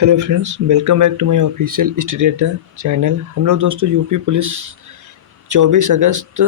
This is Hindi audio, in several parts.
Hello friends, welcome back to my official study Adda channel. हम लोग दोस्तों यूपी पुलिस 24 अगस्त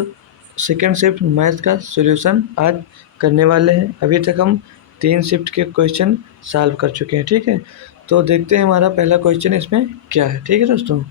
सेकेंड शिफ्ट मैथ का सॉल्यूशन आज करने वाले हैं। अभी तक हम 3 शिफ्ट के क्वेश्चन सॉल्व कर चुके हैं। ठीक है, तो देखते हैं हमारा पहला क्वेश्चन इसमें क्या है। ठीक है दोस्तों,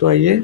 तो आइए।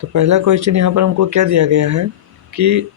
तो पहला क्वेश्चन यहाँ पर हमको क्या दिया गया है कि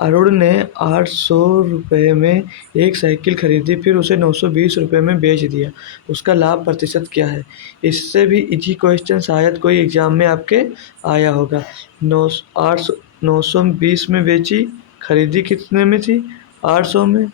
अरुण ने 800 रुपये में एक साइकिल खरीदी, फिर उसे 920 रुपये में बेच दिया। उसका लाभ प्रतिशत क्या है? इससे भी इजी क्वेश्चन शायद कोई एग्जाम में आपके आया होगा। 920 में बेची, खरीदी कितने में थी? 800 में।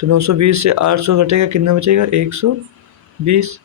तो 920 से 800 घटेगा, कितना बचेगा? 120।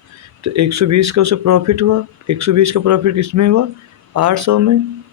तो 120 का उसे प्रॉफिट हुआ। 120 का प्रॉफिट किस में हुआ? 800 में।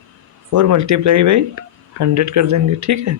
और मल्टीप्लाई बाई 100 कर देंगे। ठीक है,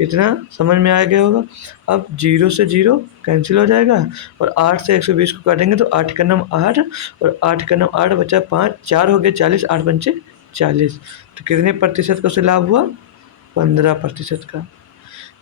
इतना समझ में आ गया होगा। अब 0 से 0 कैंसिल हो जाएगा और 8 से 120 को काटेंगे तो 8 का नाम 8 और 8 का नाम 8 बचा 5, 4 हो गया 40, 8 पंचे 40। तो कितने प्रतिशत का उसे लाभ हुआ? 15% का,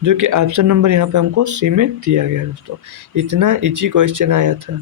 जो कि ऑप्शन नंबर यहाँ पे हमको सी में दिया गया है दोस्तों। इतना इजी क्वेश्चन आया था,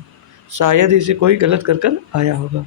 शायद इसे कोई गलत कर आया होगा।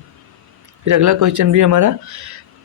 फिर अगला क्वेश्चन भी हमारा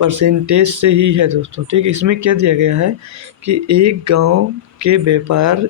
परसेंटेज से ही है दोस्तों। ठीक, इसमें क्या दिया गया है कि एक गांव के व्यापार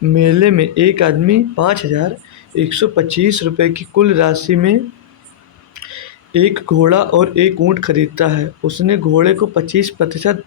मेले में एक आदमी 5,125 रुपये की कुल राशि में एक घोड़ा और एक ऊंट खरीदता है। उसने घोड़े को 25%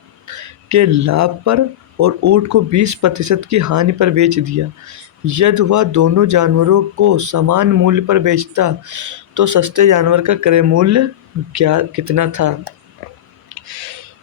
के लाभ पर और ऊंट को 20% की हानि पर बेच दिया। यदि वह दोनों जानवरों को समान मूल्य पर बेचता तो सस्ते जानवर का क्रय मूल्य क्या कितना था?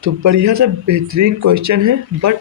तो बढ़िया सा बेहतरीन क्वेश्चन है, बट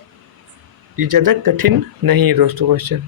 ये ज़्यादा कठिन नहीं है दोस्तों क्वेश्चन।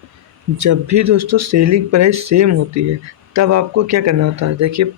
जब भी दोस्तों सेलिंग प्राइस सेम होती है तब आपको क्या करना होता है? देखिए,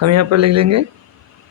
हम यहाँ पर लिख लेंगे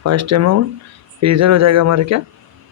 फर्स्ट अमाउंट, फिर इधर हो जाएगा हमारा क्या,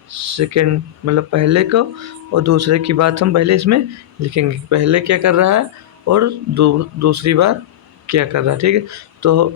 सेकेंड, मतलब पहले को और दूसरे की बात हम पहले इसमें लिखेंगे, पहले क्या कर रहा है और दूसरी बार क्या कर रहा है। ठीक है, तो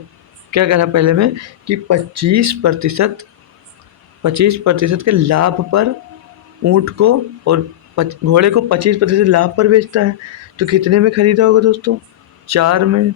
क्या कर रहा है पहले में कि 25% के लाभ पर ऊँट को और घोड़े को 25% लाभ पर बेचता है। तो कितने में ख़रीदा होगा दोस्तों? 4 में।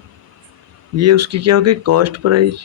ये उसकी क्या होगी? Cost price.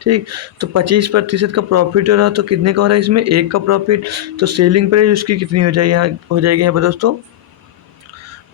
ठीक, तो 25% का प्रॉफिट हो रहा तो कितने का हो रहा है इसमें? 1 का प्रॉफिट। तो सेलिंग प्राइस उसकी कितनी हो जाएगी यहाँ पर दोस्तों?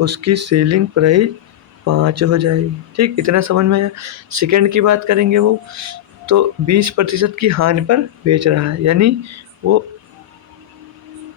उसकी सेलिंग प्राइस 5 हो जाएगी। ठीक, इतना समझ में आया। सेकेंड की बात करेंगे, वो तो 20% की हानि पर बेच रहा है, यानी वो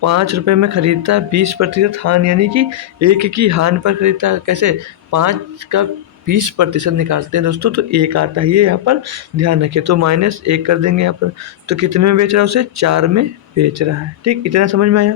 5 रुपये में ख़रीदता है, 20% हानि, यानी कि 1 की हानि पर ख़रीदता है। कैसे? 5 का 20% निकालते हैं दोस्तों तो 1 आता है, ये यहाँ पर ध्यान रखिए। तो -1 कर देंगे यहाँ पर। तो कितने में बेच रहा है? उसे 4 में बेच रहा है। ठीक, इतना समझ में आया।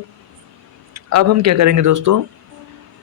अब हम क्या करेंगे दोस्तों,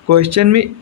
क्वेश्चन में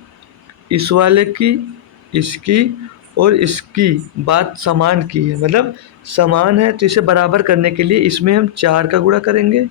इस वाले की, इसकी और इसकी बात समान की है, मतलब समान है, तो इसे बराबर करने के लिए इसमें हम 4 का गुणा करेंगे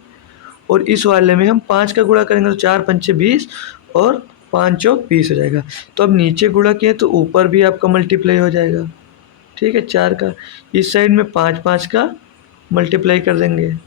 और इस वाले में हम 5 का गुणा करेंगे। तो 4 पंचे 20 और 5 चौक 20 हो जाएगा। तो अब नीचे गुणा किए तो ऊपर भी आपका मल्टीप्लाई हो जाएगा। ठीक है, 4 का इस साइड में 5 का मल्टीप्लाई कर देंगे।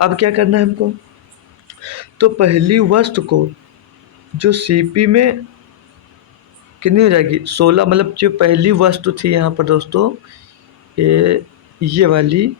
अब क्या करना है हमको, तो पहली वस्तु को जो सीपी में कितनी हो जाएगी? 16, मतलब जो पहली वस्तु थी यहाँ पर दोस्तों, ये वाली,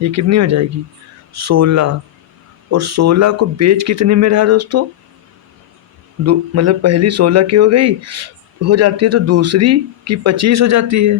ये कितनी हो जाएगी? 16। और 16 को बेच कितने में रहा दोस्तों? मतलब पहली 16 की हो गई, हो जाती है तो दूसरी की 25 हो जाती है।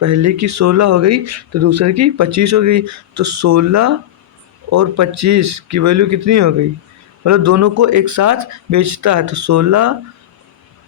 पहले की 16 हो गई तो दूसरे की 25 हो गई। तो 16 और 25 की वैल्यू कितनी हो गई? मतलब दोनों को एक साथ बेचता है तो 16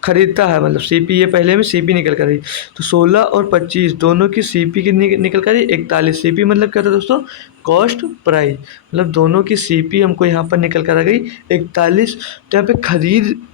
खरीदता है, मतलब सीपी, ये पहले में सीपी निकल कर आई। तो 16 और 25 दोनों की सीपी कितनी निकल कर आई? 41। सीपी मतलब क्या था दोस्तों? Cost price. मतलब दोनों की सीपी हमको यहाँ पर निकल कर आ गई 41। तो यहाँ पे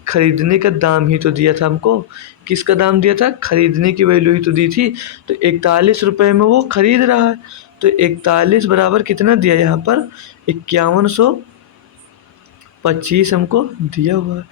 खरीदने का दाम ही तो दिया था हमको। किसका दाम दिया था? खरीदने की वैल्यू ही तो दी थी। तो 41 रुपये में वो खरीद रहा है। तो 41 बराबर कितना दिया यहाँ पर? 5125 हमको दिया हुआ है।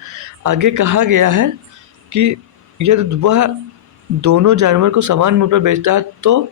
आगे कहा गया है कि यदि वह दोनों जानवर को समान मूल्य पर बेचता है तो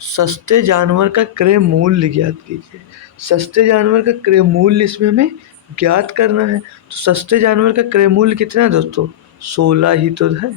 सस्ते जानवर का क्रय मूल्य ज्ञात कीजिए। सस्ते जानवर का क्रय मूल्य इसमें हमें ज्ञात करना है। तो सस्ते जानवर का क्रय मूल्य कितना है दोस्तों? 16 ही तो है।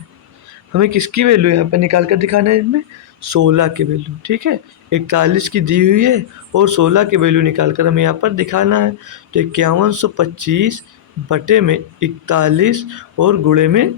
हमें किसकी वैल्यू यहाँ पर निकाल कर दिखाना है, इसमें 16 की वैल्यू। ठीक है, 41 की दी हुई है और 16 की वैल्यू निकाल कर हमें यहाँ पर दिखाना है। तो 5125 बटे में 41 और गुणे में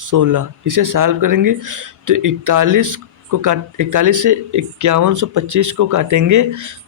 16, इसे सॉल्व करेंगे तो 41 से 5125 को काटेंगे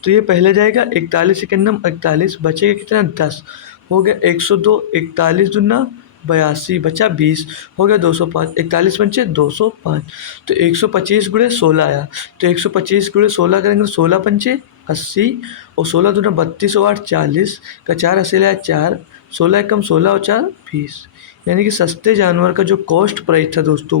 तो ये पहले जाएगा 41 सेकंड 41, बचेगा कितना 10, हो गया 102, 41 दूना 82, बचा 20, हो गया 205, 41 पंचे 205, तो 125 गुणे 16 आया। तो 125 गुणे 16 करेंगे तो 16 पंचे 80 और 16 दूना 32 और 8 40 का 4 80 लाया 4, 16 कम 16 और 4 20, यानी कि सस्ते जानवर का जो कॉस्ट प्राइस था दोस्तों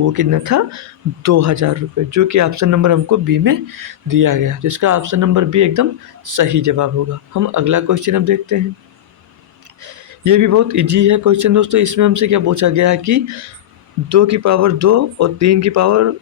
वो कितना था 2000 रुपये, जो कि ऑप्शन नंबर हमको बी में दिया गया, जिसका ऑप्शन नंबर बी एकदम सही जवाब होगा। हम अगला क्वेश्चन अब देखते हैं। ये भी बहुत इजी है क्वेश्चन दोस्तों। इसमें हमसे क्या पूछा गया है कि 2 की पावर 2 और 3 की पावर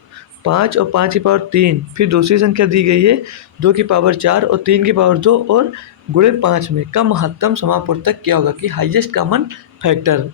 5 और 5 की पावर 3, फिर दूसरी संख्या दी गई है 2 की पावर 4 और 3 की पावर 2 और गुणे 5 में का महत्तम समापूर्तक क्या होगा, कि हाईएस्ट कॉमन फैक्टर।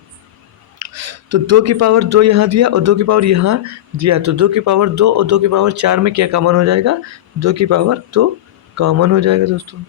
तो 2 की पावर 2 यहाँ दिया और 2 की पावर यहाँ दिया, तो 2 की पावर 2 और 2 की पावर 4 में क्या कॉमन हो जाएगा, 2 की पावर 2 कॉमन हो जाएगा दोस्तों,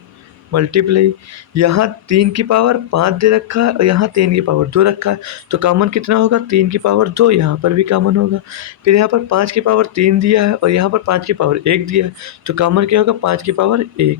मल्टीप्लाई। यहाँ 3 की पावर 5 दे रखा है और यहाँ 3 की पावर 2 रखा है, तो कॉमन कितना होगा 3 की पावर 2, यहाँ पर भी कॉमन होगा। फिर यहाँ पर 5 की पावर 3 दिया है और यहाँ पर 5 की पावर 1 दिया है, तो कॉमन क्या होगा 5 की पावर 1।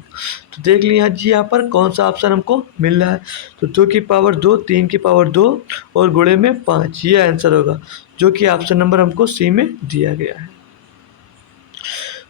तो देख लिया जी यहाँ पर कौन सा ऑप्शन हमको मिल रहा है, तो 2 की पावर 2, 3 की पावर 2 और गुणे में 5, ये आंसर होगा, जो कि ऑप्शन नंबर हमको सी में दिया गया है।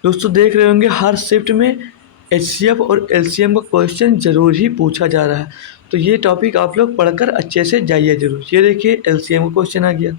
दोस्तों देख रहे होंगे हर शिफ्ट में एचसीएफ और एलसीएम का क्वेश्चन ज़रूर ही पूछा जा रहा है, तो ये टॉपिक आप लोग पढ़कर अच्छे से जाइए ज़रूर। ये देखिए एलसीएम का क्वेश्चन आ गया,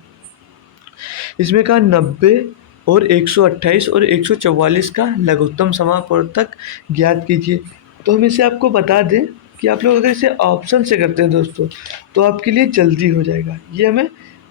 इसमें कहा 90 और 128 और 144 का लघुत्तम समापूर्तक ज्ञात कीजिए। तो हम इसे आपको बता दें कि आप लोग अगर इसे ऑप्शन से करते हैं दोस्तों तो आपके लिए जल्दी हो जाएगा, ये हमें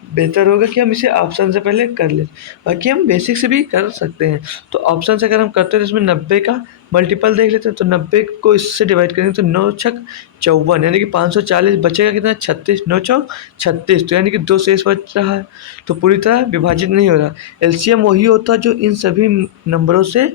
बेहतर होगा कि हम इसे ऑप्शन से पहले कर लें, बाकी हम बेसिक से भी कर सकते हैं। तो ऑप्शन से अगर हम करते हैं तो इसमें 90 का मल्टीपल देख लेते हैं, तो 90 को इससे डिवाइड करेंगे तो 9 छक 54, यानी कि 540, बचेगा कितना 36, 9 चौक 36, तो यानी कि 2 शेष बच रहा है, तो पूरी तरह विभाजित नहीं हो रहा। एलसीएम वही होता है जो इन सभी नंबरों से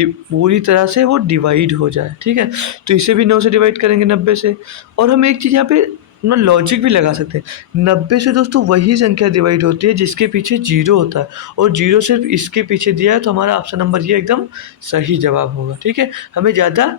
पूरी तरह से वो डिवाइड हो जाए, ठीक है। तो इसे भी 9 से डिवाइड करेंगे 90 से, और हम एक चीज़ यहाँ पे ना लॉजिक भी लगा सकते हैं। 90 से दोस्तों वही संख्या डिवाइड होती है जिसके पीछे 0 होता है, और 0 सिर्फ इसके पीछे दिया है, तो हमारा ऑप्शन नंबर ये एकदम सही जवाब होगा, ठीक है। हमें ज़्यादा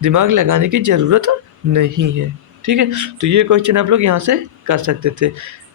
दिमाग लगाने की ज़रूरत नहीं है, ठीक है। तो ये क्वेश्चन आप लोग यहाँ से कर सकते थे,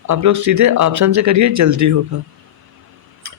आप लोग सीधे ऑप्शन से करिए, जल्दी होगा।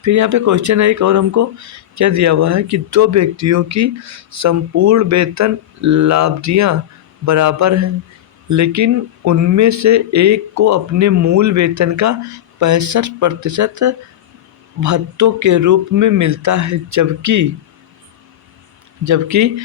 फिर यहाँ पे क्वेश्चन है एक और, हमको क्या दिया हुआ है कि 2 व्यक्तियों की संपूर्ण वेतन लाभदियाँ बराबर हैं, लेकिन उनमें से एक को अपने मूल वेतन का 65% भत्तों के रूप में मिलता है, जबकि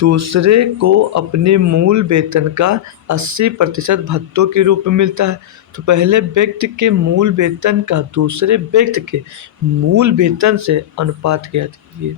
दूसरे को अपने मूल वेतन का 80% भत्तों के रूप में मिलता है। तो पहले व्यक्ति के मूल वेतन का दूसरे व्यक्ति के मूल वेतन से अनुपात ज्ञात कीजिए।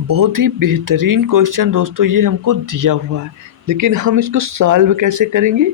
बहुत ही बेहतरीन क्वेश्चन दोस्तों ये हमको दिया हुआ है, लेकिन हम इसको सॉल्व कैसे करेंगे।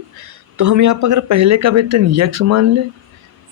तो हम यहाँ पर अगर पहले का वेतन x मान लें,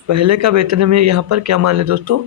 पहले का वेतन हमें यहाँ पर क्या मान लें दोस्तों,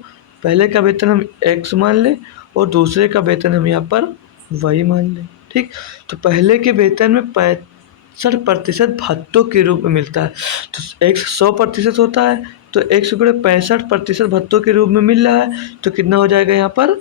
पहले का वेतन हम x मान लें और दूसरे का वेतन हम यहाँ पर y मान लें, ठीक। तो पहले के वेतन में 65% भत्तों के रूप में मिलता है, तो x 100% होता है, तो x गुणे 65% भत्तों के रूप में मिल रहा है, तो कितना हो जाएगा यहाँ पर,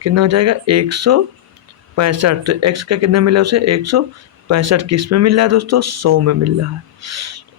कितना हो जाएगा 165। तो x का कितना मिला उसे 165, किस में मिल रहा है दोस्तों 100 में मिल रहा है।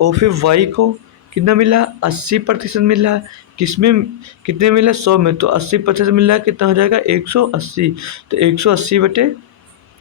और फिर y को कितना मिला 80% मिल रहा है, किस में कितने मिला 100 में, तो 80% मिल रहा है, कितना हो जाएगा 180, तो 180 बटे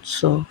100।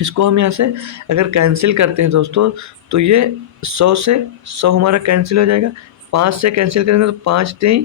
इसको हम यहाँ से अगर कैंसिल करते हैं दोस्तों तो ये 100 से 100 हमारा कैंसिल हो जाएगा, 5 से कैंसिल करेंगे तो 5 3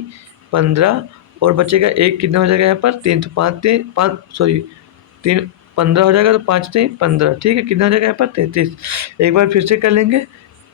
15 और बचेगा एक, कितना हो जाएगा यहाँ पर 3, तो 3 15 हो जाएगा, तो 5 3 15, ठीक है। कितना हो जाएगा यहाँ पर 33। एक बार फिर से कर लेंगे,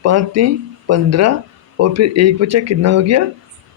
5 3 15 और फिर एक बचा, कितना हो गया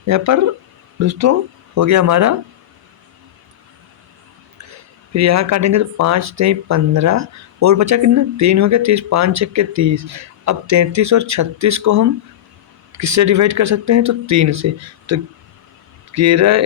यहाँ पर दोस्तों, हो गया हमारा, फिर यहाँ काटेंगे तो 5 3 15 और बचा कितना 3 हो गया 30, 5 6 के 30। अब 33 और 36 को हम किससे डिवाइड कर सकते हैं? तो 3 से। तो 11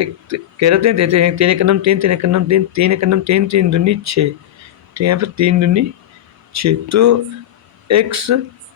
11 3 देते हैं, 3 एक नम 3, 3 एक नम 3, 3 एक नम 3, 3 दूनी 6। तो यहाँ पर 3 दूनी 6। तो x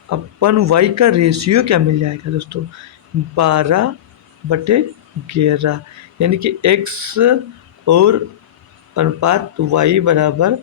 अपन y का रेशियो क्या मिल जाएगा दोस्तों? 12/11, यानी कि x और अनुपात y बराबर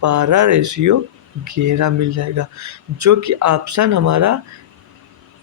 12/11 मिल जाएगा, जो कि ऑप्शन हमारा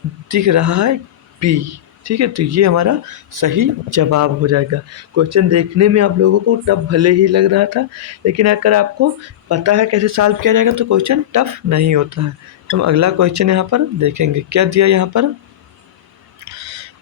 दिख रहा है बी। ठीक है, तो ये हमारा सही जवाब हो जाएगा। क्वेश्चन देखने में आप लोगों को टफ भले ही लग रहा था, लेकिन अगर आपको पता है कैसे सॉल्व किया जाएगा तो क्वेश्चन टफ नहीं होता है। हम अगला क्वेश्चन यहाँ पर देखेंगे। क्या दिया यहाँ पर?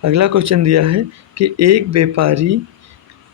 अगला क्वेश्चन दिया है कि एक व्यापारी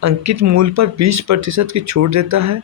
अंकित मूल्य पर 20% की छूट देता है,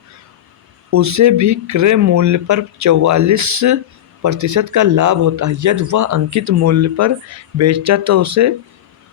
उसे भी क्रय मूल्य पर 44% का लाभ होता है। यदि वह अंकित मूल्य पर बेचता तो उसे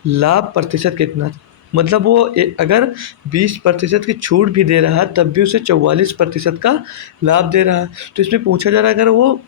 लाभ प्रतिशत कितना था? मतलब वो अगर 20% की छूट भी दे रहा है तब भी उसे 44% का लाभ दे रहा है। तो इसमें पूछा जा रहा है अगर वो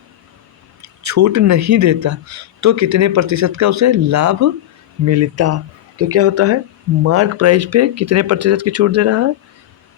छूट नहीं देता तो कितने प्रतिशत का उसे लाभ मिलता? तो क्या होता है, मार्क प्राइस पे कितने प्रतिशत की छूट दे रहा है?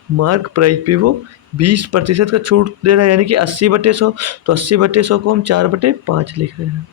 मार्क प्राइस पे वो 20% का छूट दे रहा है, यानी कि 80/100। तो 80/100 को हम 4/5 लिख रहे हैं।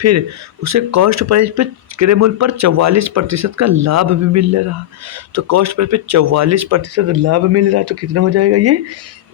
फिर उसे कॉस्ट प्राइस पे क्रय मूल्य पर 44% का लाभ भी मिल रहा। तो कॉस्ट प्राइस पे 44% लाभ मिल रहा है, तो कितना हो जाएगा ये?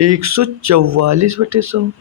144/100।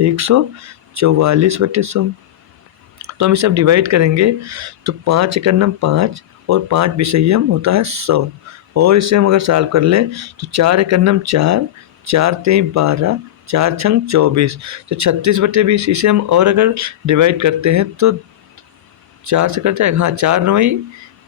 144/100। तो हम इसे अब डिवाइड करेंगे तो 5 एकम 5 और 5 विषयम होता है 100। और इसे हम अगर सॉल्व कर लें तो 4 एकम 4, 4 3 12, 4 छंग 24, तो 36/20। इसे हम और अगर डिवाइड करते हैं तो 4 से करते हैं, हाँ 4 9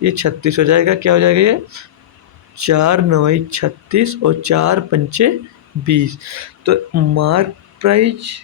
ये 36 हो जाएगा। क्या हो जाएगा ये? 4 9 36 और 4 पंचे 20। तो मार्क प्राइस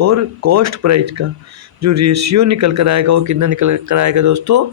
और कॉस्ट प्राइस का जो रेशियो निकल कर आएगा वो कितना निकल कर आएगा दोस्तों?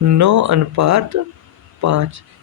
9:5।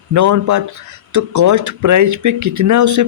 9:5। तो कॉस्ट प्राइस पे कितना उसे,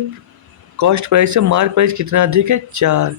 कॉस्ट प्राइस से मार्क प्राइस कितना अधिक है? 4।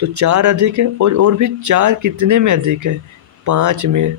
तो 4 अधिक है, और भी 4 कितने में अधिक है? 5 में।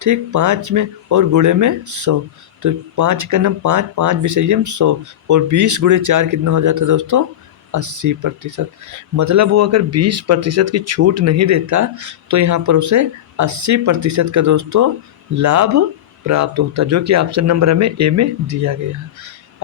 ठीक, 5 में और गुणे में 100। तो 5 का नाम 5, 5 विषयम 100 और 20 गुणे 4 कितना हो जाता है दोस्तों? 80%। मतलब वो अगर 20% की छूट नहीं देता तो यहाँ पर उसे 80% का दोस्तों लाभ प्राप्त होता, जो कि ऑप्शन नंबर हमें ए में दिया गया है।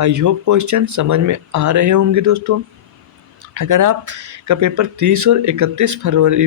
आई होप क्वेश्चन समझ में आ रहे होंगे दोस्तों। अगर आप का पेपर 30 और 31 फरवरी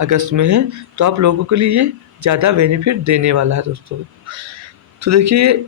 अगस्त में है तो आप लोगों के लिए ये ज़्यादा बेनिफिट देने वाला है दोस्तों। तो देखिए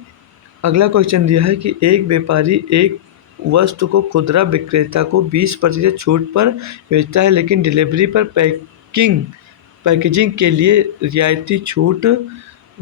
अगला क्वेश्चन दिया है कि एक व्यापारी एक वस्तु को खुदरा विक्रेता को 20% छूट पर बेचता है, लेकिन डिलीवरी पर पैकेजिंग के लिए रियायती छूट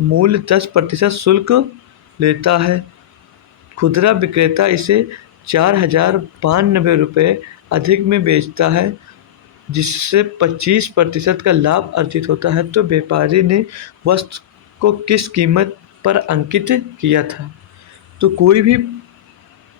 मूल्य 10% शुल्क लेता है। खुदरा विक्रेता इसे 4,092 रुपये अधिक में बेचता है, जिससे 25% का लाभ अर्जित होता है। तो व्यापारी ने वस्तु को किस कीमत पर अंकित किया था? तो कोई भी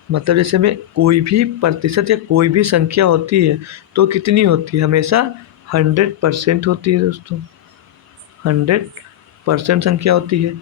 मतलब जैसे में कोई भी प्रतिशत या कोई भी संख्या होती है तो कितनी होती है? हमेशा 100% होती है दोस्तों। 100% संख्या होती है।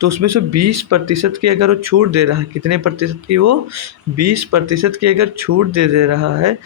तो उसमें से 20% की अगर वो छूट दे रहा है, कितने प्रतिशत की? वो 20% की अगर छूट दे रहा है,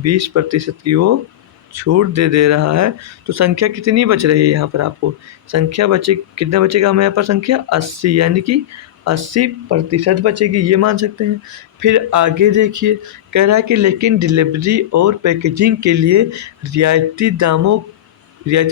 20% की वो छूट दे रहा है, तो संख्या कितनी बच रही है यहाँ पर आपको? संख्या बचे, कितना बचेगा हमें यहाँ पर? संख्या 80, यानी कि 80% बचेगी, ये मान सकते हैं। फिर आगे देखिए, कह रहा है कि लेकिन डिलीवरी और पैकेजिंग के लिए रियायती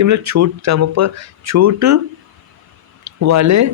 मतलब छूट दामों पर, छूट वाले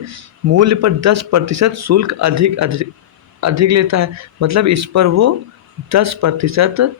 मूल्य पर 10% शुल्क अधिक लेता है। मतलब इस पर वो 10%,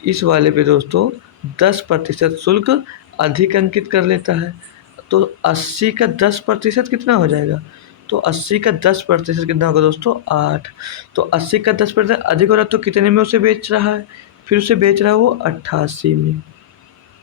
इस वाले पे दोस्तों 10% शुल्क अधिक अंकित कर लेता है। तो 80 का 10% कितना हो जाएगा? तो 80 का 10% कितना होगा दोस्तों? 8। तो 80 का 10% अधिक हो रहा है तो कितने में उसे बेच रहा है? फिर उसे बेच रहा है वो 88 में।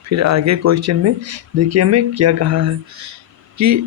फिर आगे क्वेश्चन में देखिए हमें क्या कहा है कि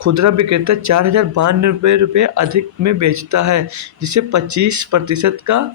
खुदरा विक्रेता 4,092 रुपये अधिक में बेचता है, जिससे 25% का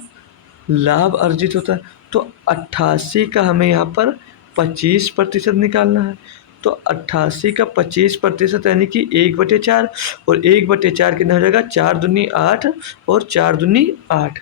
लाभ अर्जित होता है। तो 88 का हमें यहाँ पर 25% निकालना है। तो 88 का 25% यानी कि 1/4, और 1/4 कितना हो जाएगा, 4 दूनी 8 और 4 दूनी 8,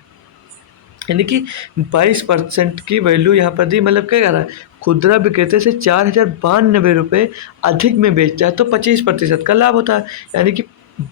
यानी कि 22% की वैल्यू यहाँ पर दी। मतलब क्या कह रहा है, खुदरा विक्रेता से 4,092 अधिक में बेचता है तो 25% का लाभ होता है, यानी कि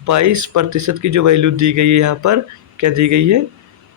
22% की जो वैल्यू दी गई है यहाँ पर, क्या दी गई है,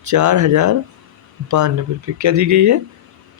4,092 क्या दी गई है,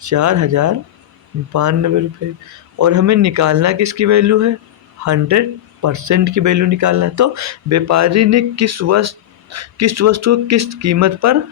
4,092। और हमें निकालना किसकी वैल्यू है, 100% की वैल्यू निकालना है। तो व्यापारी ने किस वस्तु को किस कीमत पर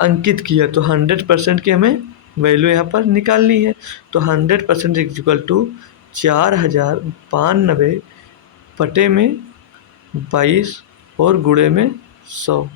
अंकित किया, तो 100% की हमें वैल्यू यहाँ पर निकालनी है। तो 100% इक्वल टू 4,092 बटे में 22 और गुणे में 100।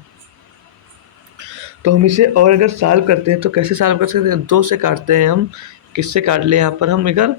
तो हम इसे और अगर सॉल्व करते हैं तो कैसे सॉल्व कर सकते हैं, 2 से काटते हैं हम। किससे काट लें, यहाँ पर हम अगर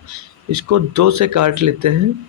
इसको 2 से काट लेते हैं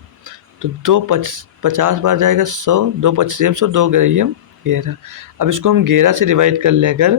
तो 50 बार जाएगा 100, 2 25 100, 2 गई हम 11। अब इसको हम 11 से डिवाइड कर लें, अगर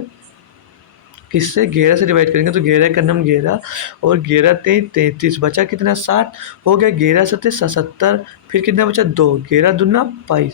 किससे, 11 से डिवाइड करेंगे तो 11 का नाम 11 और 11 तेईस 33, बचा कितना 60, हो गया 11 सत्ते 77, फिर कितना बचा 2, 11 दूना 22,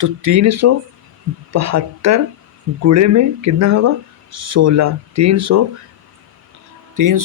तो 372 गुणे में कितना होगा 16, 300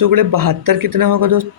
गुणे 72 कितना होगा दोस्त,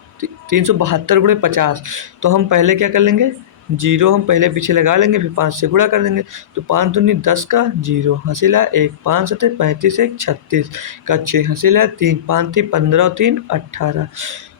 372 गुणे 50। तो हम पहले क्या कर लेंगे, जीरो हम पहले पीछे लगा लेंगे, फिर 5 से गुणा कर देंगे। तो 5 दूनी 10 का जीरो, हंसीला 1, 5 सत्ते 35, 1 36 का 6, हंसीला 3, 5 3 15 और 3 18।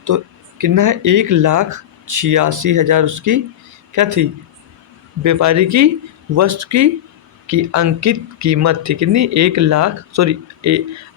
तो कितना है, 1,86,000 उसकी क्या थी, व्यापारी की वस्तु की अंकित कीमत थी। कितनी,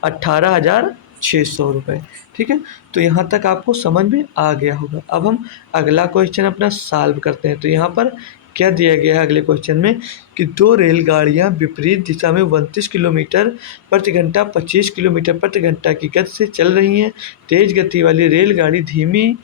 18,600 रुपये। ठीक है, तो यहाँ तक आपको समझ में आ गया होगा। अब हम अगला क्वेश्चन अपना सॉल्व करते हैं। तो यहाँ पर क्या दिया गया है अगले क्वेश्चन में, कि 2 रेलगाड़ियाँ विपरीत दिशा में 29 किलोमीटर प्रति घंटा 25 किलोमीटर प्रति घंटा की गति से चल रही हैं। तेज गति वाली रेलगाड़ी धीमी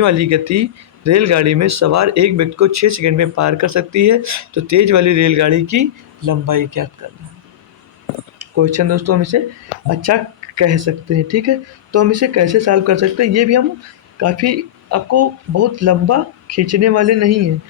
वाली गति रेलगाड़ी में सवार एक व्यक्ति को 6 सेकंड में पार कर सकती है। तो तेज वाली रेलगाड़ी की लंबाई ज्ञात करना है। क्वेश्चन दोस्तों हम इसे अच्छा कह सकते हैं। ठीक है, तो हम इसे कैसे सॉल्व कर सकते हैं, ये भी हम काफ़ी आपको बहुत लंबा खींचने वाले नहीं हैं,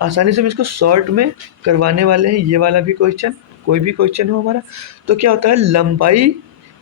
आसानी से हम इसको शॉर्ट में करवाने वाले हैं। ये वाला भी क्वेश्चन, कोई भी क्वेश्चन हो हमारा, तो क्या होता है, लंबाई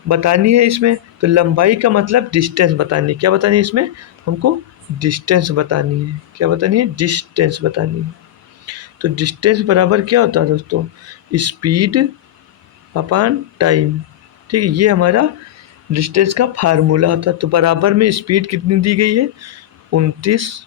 बतानी है इसमें। तो लंबाई का मतलब डिस्टेंस बतानी है। क्या बतानी है इसमें हमको, डिस्टेंस बतानी है। क्या बतानी है, डिस्टेंस बतानी है। तो डिस्टेंस बराबर क्या होता है दोस्तों, स्पीड अपॉन टाइम। ठीक है, ये हमारा डिस्टेंस का फार्मूला होता है। तो बराबर में स्पीड कितनी दी गई है, 29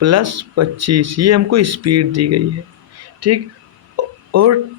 + 25, ये हमको स्पीड दी गई है। ठीक, और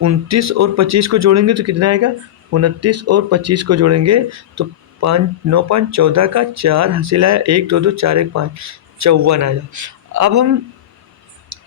29 और 25 को जोड़ेंगे तो कितना आएगा, 29 और 25 को जोड़ेंगे तो 5 9 5 14 का 4, हासिल आया 1 2 2 4 1 5, 54 आया। अब हम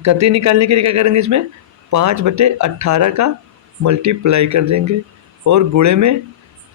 गति निकालने के लिए क्या करेंगे, इसमें 5/18 का मल्टीप्लाई कर देंगे और गुणे में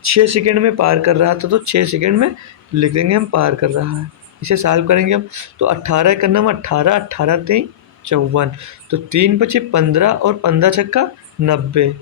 6 सेकंड में पार कर रहा था तो 6 सेकंड में लिख देंगे हम पार कर रहा है। इसे सॉल्व करेंगे हम, तो 18 का नाम 18, 18 3 54, तो 3 × 5 = 15 और 15 छक्का 90।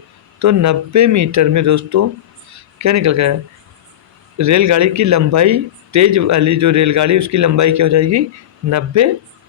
तो 90 मीटर में दोस्तों क्या निकल गया है, रेलगाड़ी की लंबाई, तेज वाली जो रेलगाड़ी उसकी लंबाई क्या हो जाएगी, 90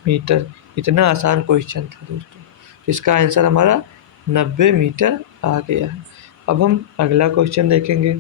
मीटर। इतना आसान क्वेश्चन था दोस्तों, इसका आंसर हमारा 90 मीटर आ गया है। अब हम अगला क्वेश्चन देखेंगे।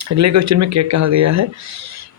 अगले क्वेश्चन में क्या कहा गया है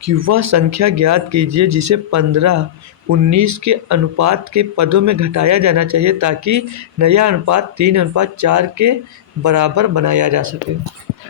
कि वह संख्या ज्ञात कीजिए जिसे 15:19 के अनुपात के पदों में घटाया जाना चाहिए ताकि नया अनुपात 3:4 के बराबर बनाया जा सके।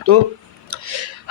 तो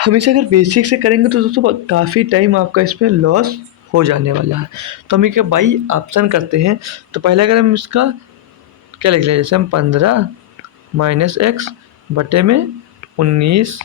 हम इसे अगर बेसिक से करेंगे तो दोस्तों काफ़ी टाइम आपका इसमें लॉस हो जाने वाला है। तो हम एक बाई ऑप्शन करते हैं। तो पहले अगर हम इसका क्या लिख लें, जैसे हम 15 - x बटे में 19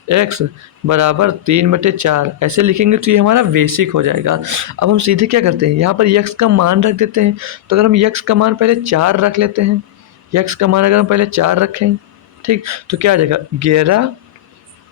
- x बराबर 3/4 ऐसे लिखेंगे तो ये हमारा बेसिक हो जाएगा। अब हम सीधे क्या करते हैं, यहाँ पर x का मान रख देते हैं। तो अगर हम x का मान पहले 4 रख लेते हैं, x का मान अगर हम पहले 4 रखें, ठीक, तो क्या आ जाएगा 11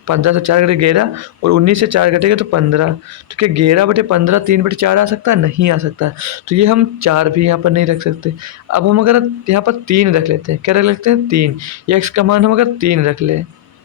15 से 4 घटे 11 और 19 से 4 घटेगा तो 15। तो क्या 11/15 3/4 आ सकता है? नहीं आ सकता है। तो ये हम 4 भी यहाँ पर नहीं रख सकते। अब हम अगर यहाँ पर 3 रख लेते हैं, क्या रख लेते हैं? 3। एक्स का मान हम अगर 3 रख लें,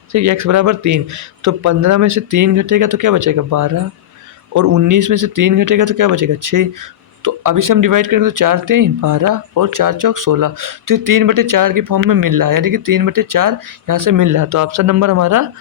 ठीक, एक्स बराबर 3, तो 15 में से 3 घटेगा तो क्या बचेगा? 12। और 19 में से 3 घटेगा तो क्या बचेगा? 6। तो अब इसे हम डिवाइड करेंगे तो 4 3 12 और 4 चौक 16। तो ये 3/4 की फॉर्म में मिल रहा है, यानी कि 3/4 यहाँ से मिल रहा है। तो ऑप्शन नंबर हमारा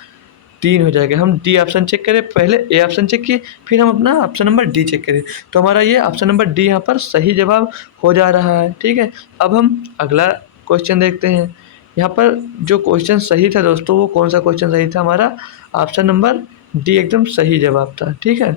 3 हो जाएगा। हम डी ऑप्शन चेक करें, पहले ए ऑप्शन चेक किए, फिर हम अपना ऑप्शन नंबर डी चेक करें, तो हमारा ये ऑप्शन नंबर डी यहाँ पर सही जवाब हो जा रहा है। ठीक है, अब हम अगला क्वेश्चन देखते हैं। यहाँ पर जो क्वेश्चन सही था दोस्तों, वो कौन सा क्वेश्चन सही था? हमारा ऑप्शन नंबर डी एकदम सही जवाब था। ठीक है,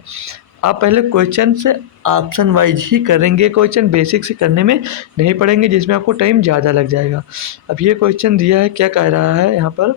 आप पहले क्वेश्चन से ऑप्शन वाइज ही करेंगे, क्वेश्चन बेसिक से करने में नहीं पड़ेंगे, जिसमें आपको टाइम ज़्यादा लग जाएगा। अब ये क्वेश्चन दिया है, क्या कह रहा है यहाँ पर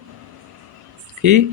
कि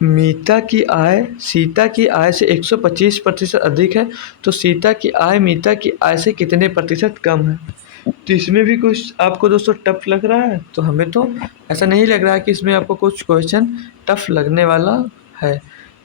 मीता की आय सीता की आय से 125% अधिक है, तो सीता की आय मीता की आय से कितने प्रतिशत कम है? तो इसमें भी कुछ आपको दोस्तों टफ लग रहा है, तो हमें तो ऐसा नहीं लग रहा है कि इसमें आपको कुछ क्वेश्चन टफ लगने वाला है।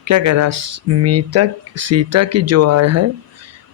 क्या कह रहा है? मीता सीता की जो आय है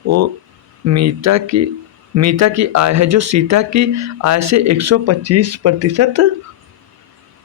वो मीता की आय है जो सीता की आय से 125%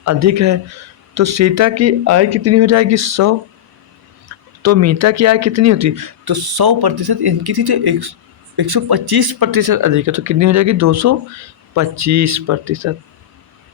अधिक है। तो सीता की आय कितनी हो जाएगी? 100। तो मीता की आय कितनी होती? तो 100% इनकी थी, तो 125% अधिक है, तो कितनी हो जाएगी? 225%।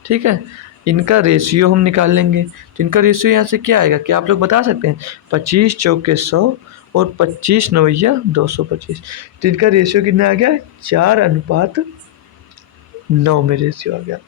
ठीक है, इनका रेशियो हम निकाल लेंगे। तो इनका रेशियो यहाँ से क्या आएगा, क्या आप लोग बता सकते हैं? 25 चौके 100 और 25 नवैया 225। तो इनका रेशियो कितना आ गया? 4:9 में रेशियो आ गया।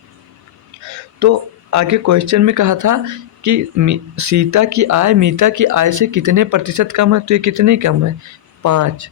तो आगे क्वेश्चन में कहा था कि सीता की आय मीता की आय से कितने प्रतिशत कम है, तो ये कितनी कम है? 5।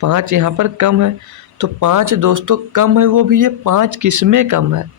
5 यहाँ पर कम है, तो 5 दोस्तों कम है, वो भी ये 5 किस में कम है?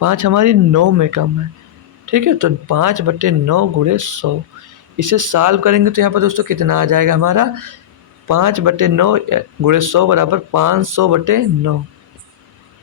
5 हमारी 9 में कम है। ठीक है, तो 5/9 गुणे 100, इसे सॉल्व करेंगे तो यहाँ पर दोस्तों कितना आ जाएगा हमारा? 5/9 गुणे 100 बराबर 500/9,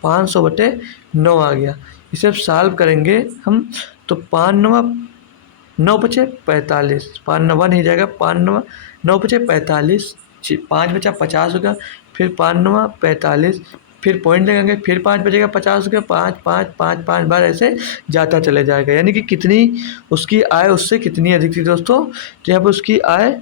500/9 आ गया। इसे अब सॉल्व करेंगे हम, तो 5×9=45, 5×9 नहीं जाएगा, 5×9=45, 5 बचा 50 हो गया, फिर 5×9=45, फिर पॉइंट लगाएंगे, फिर 5 बचेगा, 50 हो गया, 5 5 5 5 बार ऐसे जाता चले जाएगा। यानी कि कितनी उसकी आय उससे कितनी अधिक थी दोस्तों? तो यहाँ पर उसकी आय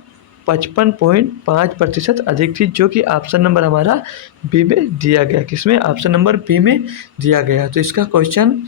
55.5% अधिक थी, जो कि ऑप्शन नंबर हमारा बी में दिया गया। किसमें? ऑप्शन नंबर बी में दिया गया। तो इसका क्वेश्चन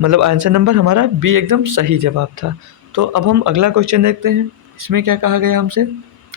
मतलब आंसर नंबर हमारा बी एकदम सही जवाब था। तो अब हम अगला क्वेश्चन देखते हैं। इसमें क्या कहा गया हमसे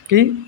कि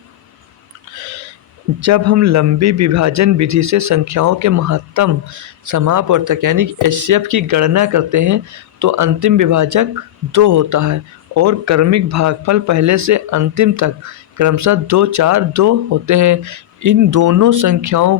जब हम लंबी विभाजन विधि से संख्याओं के महत्तम समापवर्तक यानी कि एचसीएफ की गणना करते हैं, तो अंतिम विभाजक 2 होता है और क्रमिक भागफल पहले से अंतिम तक क्रमशः 2 4 2 होते हैं। इन दोनों संख्याओं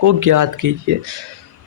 को ज्ञात कीजिए।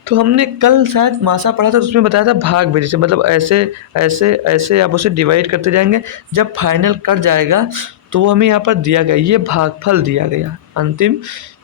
तो हमने कल शायद मासा पढ़ा था, तो उसमें बताया था भाग विधि से, मतलब ऐसे ऐसे ऐसे आप उसे डिवाइड करते जाएंगे, जब फाइनल कट जाएगा तो वो हमें यहाँ पर दिया गया, ये भागफल दिया गया अंतिम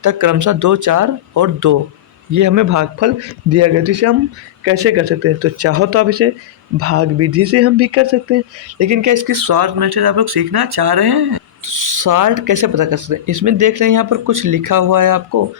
तक क्रमशः 2 4 और 2, ये हमें भागफल दिया गया। तो इसे हम कैसे कर सकते हैं? तो चाहो तो आप इसे भाग विधि से हम भी कर सकते हैं, लेकिन क्या इसकी शॉर्ट मेथड आप लोग सीखना चाह रहे हैं? शॉर्ट कैसे पता कर सकते हैं? इसमें देख रहे हैं यहाँ पर कुछ लिखा हुआ है आपको,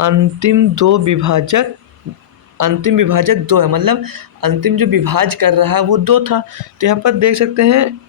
अंतिम विभाजक 2 है, मतलब अंतिम जो विभाज कर रहा है वो 2 था। तो यहाँ पर देख सकते हैं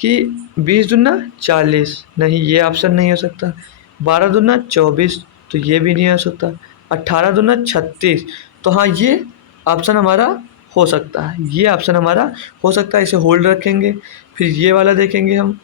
कि 20 दूना 40, नहीं ये ऑप्शन नहीं हो सकता। 12 दूना 24, तो ये भी नहीं हो सकता। 18 दूना 36, तो हाँ ये ऑप्शन हमारा हो सकता है, ये ऑप्शन हमारा हो सकता है, इसे होल्ड रखेंगे। फिर ये वाला देखेंगे हम,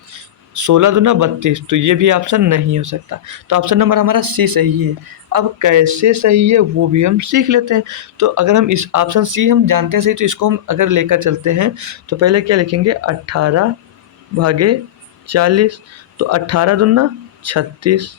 16 दूना 32, तो ये भी ऑप्शन नहीं हो सकता। तो ऑप्शन नंबर हमारा सी सही है। अब कैसे सही है वो भी हम सीख लेते हैं। तो अगर हम इस ऑप्शन सी हम जानते हैं सही, तो इसको हम अगर लेकर चलते हैं तो पहले क्या लिखेंगे? 18/40, तो 18 दूना 36,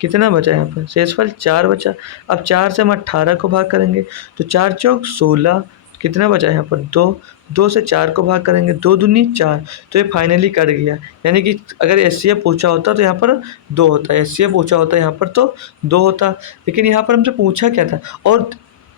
कितना बचा यहाँ पर? शेषफल 4 बचा। अब 4 से हम 18 को भाग करेंगे, तो 4 चौक 16, कितना बचा यहाँ पर? 2। 2 से 4 को भाग करेंगे, 2 दूनी 4, तो ये फाइनली कट गया। यानी कि अगर एचसीएफ पूछा होता तो यहाँ पर 2 होता, एचसीएफ पूछा होता यहाँ पर तो 2 होता, लेकिन यहाँ पर हमसे पूछा क्या था? और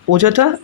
पूछा था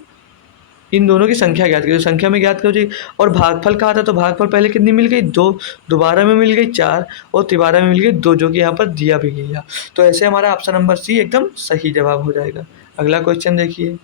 इन दोनों की संख्या ज्ञात करो, संख्या में ज्ञात करो जी। और भागफल कहा था, तो भागफल पहले कितनी मिल गई, 2, दोबारा में मिल गई 4 और तिबारा में मिल गई 2, जो कि यहाँ पर दिया भी गया। तो ऐसे हमारा ऑप्शन नंबर सी एकदम सही जवाब हो जाएगा। अगला क्वेश्चन देखिए,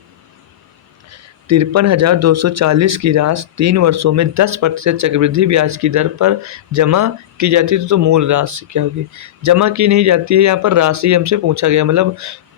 53,240 की राशि 3 वर्षों में 10% चक्रवृद्धि ब्याज की दर पर जमा की जाती है, तो मूल राशि क्या होगी। जमा की नहीं जाती है, यहाँ पर राशि हमसे पूछा गया, मतलब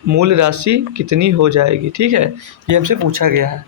मूल राशि कितनी हो जाएगी, ठीक है, ये हमसे पूछा गया है।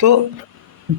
तो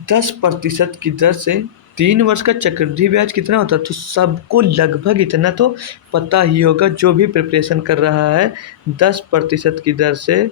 10% की दर से 3 वर्ष का चक्रवृद्धि ब्याज कितना होता है, तो सबको लगभग इतना तो पता ही होगा जो भी प्रिपरेशन कर रहा है। 10% की दर से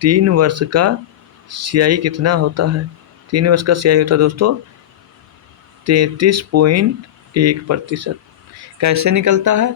3 वर्ष का CI कितना होता है, 3 वर्ष का CI होता है दोस्तों 33.1%। कैसे निकलता है,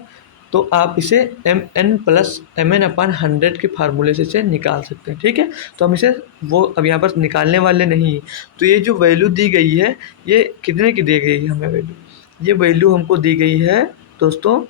तो आप इसे mn+mn/100 के फार्मूले से इसे निकाल सकते हैं, ठीक है। तो हम इसे वो अब यहाँ पर निकालने वाले नहीं। तो ये जो वैल्यू दी गई है, ये कितने की दी गई है हमें वैल्यू, ये वैल्यू हमको दी गई है दोस्तों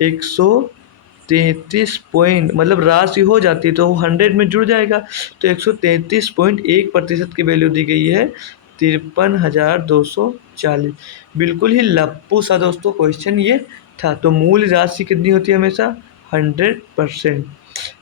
133 पॉइंट, मतलब राशि हो जाती है तो 100 में जुड़ जाएगा, तो 133.1% की वैल्यू दी गई है 53,240। बिल्कुल ही लप्पू सा दोस्तों क्वेश्चन ये था। तो मूल राशि कितनी होती है हमेशा 100%।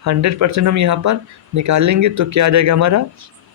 100% हम यहाँ पर निकालेंगे तो क्या आ जाएगा हमारा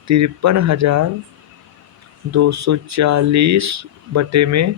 53,240 बटे में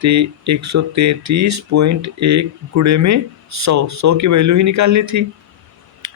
133.1 गुणे में 100 की वैल्यू ही निकालनी थी।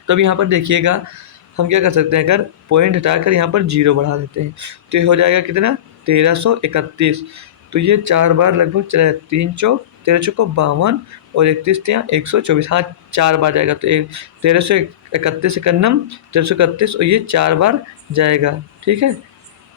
तो अब यहाँ पर देखिएगा हम क्या कर सकते हैं, अगर पॉइंट हटाकर यहाँ पर 0 बढ़ा देते हैं तो ये हो जाएगा कितना 1331। तो ये 4 बार लगभग चला, 3 चौक 13 चौको 52 और 31 यहाँ 124, हाँ 4 बार जाएगा। तो 1331 एकन्नम 1331 और ये 4 बार जाएगा, ठीक है।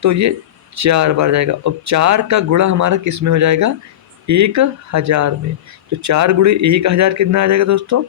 तो ये 4 बार जाएगा और 4 का गुणा हमारा किस में हो जाएगा 1000 में। तो 4 गुणे 1000 कितना आ जाएगा दोस्तों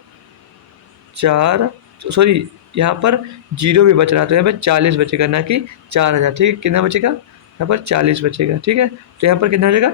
4, सॉरी यहाँ पर 0 भी बच रहा, तो यहाँ पर 40 बचेगा ना कि 4000, ठीक है। कितना बचेगा यहाँ पर 40 बचेगा, ठीक है। तो यहाँ पर कितना हो जाएगा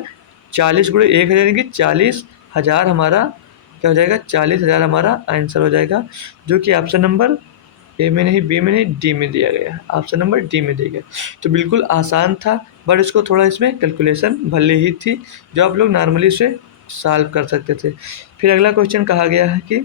40 गुणे 1000 यानी कि 40,000 हमारा क्या हो जाएगा, 40,000 हमारा आंसर हो जाएगा, जो कि ऑप्शन नंबर ए में नहीं, बी में नहीं, डी में दिया गया है। ऑप्शन नंबर डी में दिया गया। तो बिल्कुल आसान था, बट इसको थोड़ा इसमें कैलकुलेशन भले ही थी जो आप लोग नॉर्मली इसे सॉल्व कर सकते थे। फिर अगला क्वेश्चन कहा गया है कि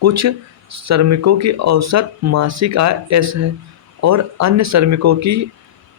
कुछ श्रमिकों की औसत मासिक आय S है और अन्य श्रमिकों की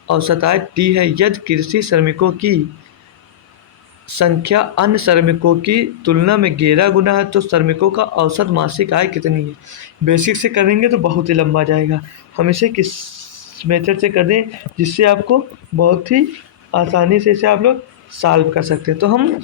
औसत आय T है। यदि कृषि श्रमिकों की संख्या अन्य श्रमिकों की तुलना में 11 गुना है तो श्रमिकों का औसत मासिक आय कितनी है। बेसिक से करेंगे तो बहुत ही लंबा जाएगा, हम इसे किस मेथड से कर दें जिससे आपको बहुत ही आसानी से इसे आप लोग सॉल्व कर सकते हैं। तो हम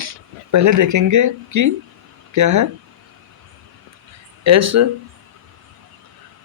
पहले देखेंगे कि क्या है S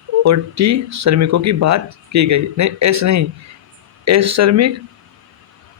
और T श्रमिकों की बात की गई, नहीं S नहीं, S श्रमिक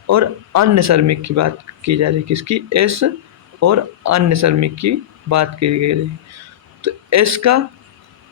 और अन्य श्रमिक की बात की जा रही है। किसकी, S और अन्य श्रमिक की बात की गई। तो S का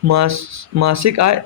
मासिक आय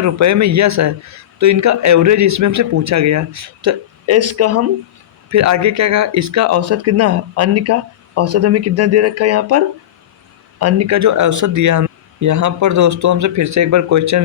रुपए में यस है, तो इनका एवरेज इसमें हमसे पूछा गया। तो S का हम फिर आगे क्या कहा, इसका औसत कितना है, अन्य का औसत हमें कितना दे रखा है, यहाँ पर अन्य का जो औसत दिया हम यहाँ पर दोस्तों हमसे फिर से एक बार क्वेश्चन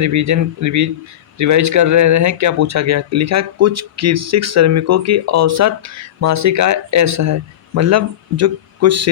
रिवाइज कर रहे हैं। क्या पूछा गया, लिखा है कुछ कृषि श्रमिकों की औसत मासिक आय S है, मतलब जो कुछ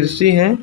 कृषि हैं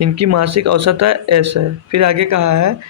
इनकी मासिक औसत आय S है। फिर आगे कहा है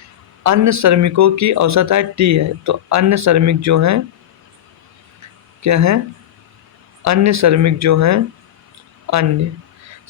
अन्य श्रमिकों की औसत आय T है। तो अन्य श्रमिक जो हैं क्या हैं, अन्य श्रमिक जो हैं, अन्य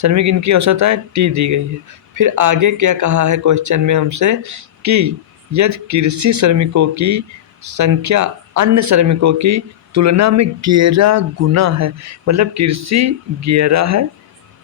श्रमिक इनकी औसत आय T दी गई है। फिर आगे क्या कहा है क्वेश्चन में हमसे कि यदि कृषि श्रमिकों की संख्या अन्य श्रमिकों की तुलना में 11 गुना है, मतलब कृषि 11 है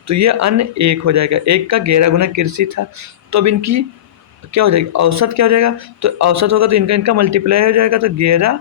तो ये अन्य 1 हो जाएगा, 1 का 11 गुना कृषि था। तो अब इनकी क्या हो जाएगी, औसत क्या हो जाएगा, तो औसत होगा तो इनका मल्टीप्लाई हो जाएगा, तो 11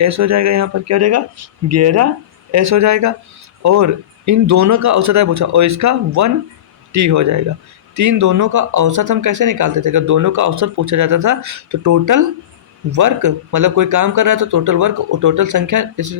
S हो जाएगा, यहाँ पर क्या हो जाएगा 11 S हो जाएगा। और इन दोनों का औसत है पूछा और इसका 1 T हो जाएगा। तीन दोनों का औसत हम कैसे निकालते थे, अगर दोनों का औसत पूछा जाता था तो टोटल वर्क मतलब कोई काम कर रहा है तो टोटल वर्क और टोटल संख्या, इस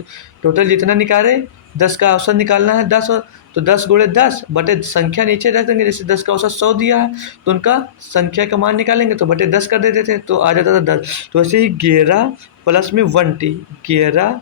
टोटल जितना निकाले 10 का औसत निकालना है 10, तो 10 गुणे 10 बटे संख्या नीचे रख देंगे। जैसे 10 का औसत 100 दिया है तो उनका संख्या का मान निकालेंगे तो बटे 10 कर देते थे तो आ जाता था 10। तो ऐसे ही 11 प्लस में 1t, 11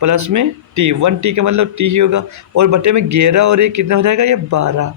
प्लस में टी, 1t का मतलब टी ही होगा, और बटे में 11 और 1 कितना हो जाएगा, ये 12,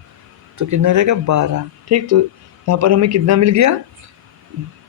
तो कितना हो जाएगा 12। ठीक, तो यहाँ पर हमें कितना मिल गया,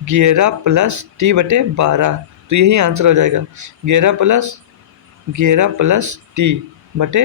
11 प्लस टी बटे 12, तो यही आंसर हो जाएगा 11 प्लस टी बटे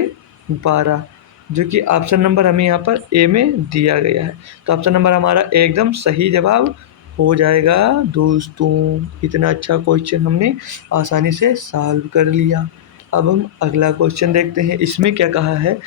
12, जो कि ऑप्शन नंबर हमें यहाँ पर ए में दिया गया है। तो ऑप्शन नंबर हमारा एकदम सही जवाब हो जाएगा दोस्तों। इतना अच्छा क्वेश्चन हमने आसानी से सॉल्व कर लिया। अब हम अगला क्वेश्चन देखते हैं। इसमें क्या कहा है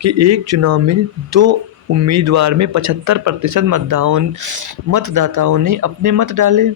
कि एक चुनाव में दो उम्मीदवार में 75% मतदाताओं ने अपने मत डाले,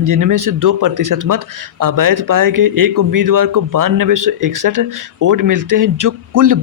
जिनमें से 2% मत अवैध पाए गए। एक उम्मीदवार को 9261 वोट मिलते हैं, जो कुल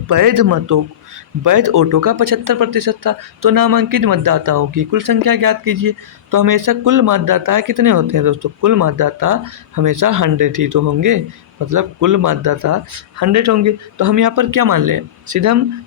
वैध वोटों का 75% था। तो नामांकित मतदाताओं की कुल संख्या ज्ञात कीजिए। तो हमेशा कुल मतदाता कितने होते हैं दोस्तों, कुल मतदाता हमेशा 100 ही तो होंगे, मतलब कुल मतदाता 100 होंगे। तो हम यहाँ पर क्या मान लें, सीधे हम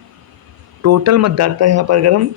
टोटल मतदाता, यहाँ पर अगर हम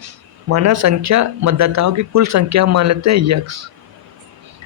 माना संख्या मतदाताओं की कुल संख्या हम मान लेते हैं यक्स,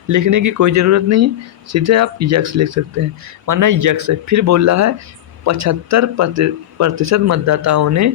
लिखने की कोई ज़रूरत नहीं, सीधे आप यक्स लिख सकते हैं। माना यक्स है, फिर बोल रहा है 75% मतदाताओं ने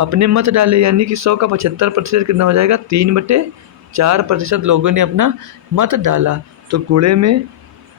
अपने मत डाले, यानी कि 100 का 75% कितना हो जाएगा, 3/4% लोगों ने अपना मत डाला, तो गुणे में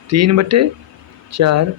3/4।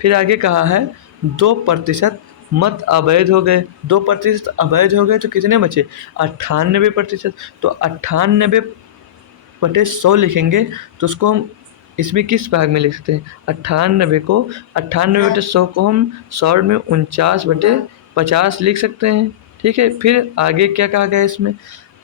फिर आगे कहा है 2% मत अवैध हो गए, 2% अवैध हो गए तो कितने बचे, 98%। तो 98/100 लिखेंगे तो उसको हम इसमें किस भाग में लिख सकते हैं, 98/100 को हम शॉर्ट में 49/50 लिख सकते हैं। ठीक है, फिर आगे क्या कहा गया है, इसमें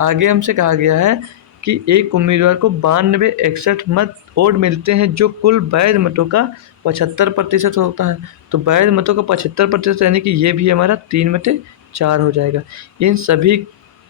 आगे हमसे कहा गया है कि एक उम्मीदवार को 9261 मत वोट मिलते हैं, जो कुल वैध मतों का 75% होता है। तो वैध मतों का 75% यानी कि ये भी हमारा 3/4 हो जाएगा। इन सभी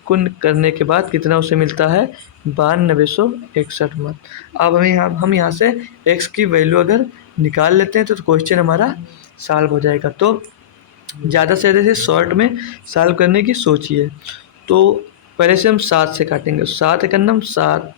को करने के बाद कितना उसे मिलता है, 9261 मत। अब हम यहाँ से x की वैल्यू अगर निकाल लेते हैं तो क्वेश्चन हमारा सॉल्व हो जाएगा। तो ज़्यादा से ज़्यादा से शॉर्ट में सॉल्व करने की सोचिए। तो पहले से हम 7 से काटेंगे, 7 एकन्नम 7,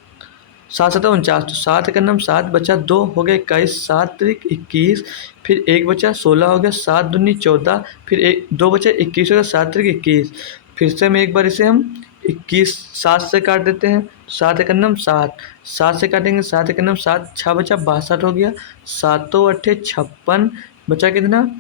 7×7 = 49, तो 7×7 बचा 2 हो गया 21, 7×3 21, फिर 1 बचा 16 हो गया, 7×2 = 14, फिर 2 बचा 21 हो गया, 7×3 21। फिर से हम एक बार इसे हम 21 7 से काट देते हैं, 7×7, 7 से काटेंगे, 7×7 6 बचा 62 हो गया, 7×8 = 56, बचा कितना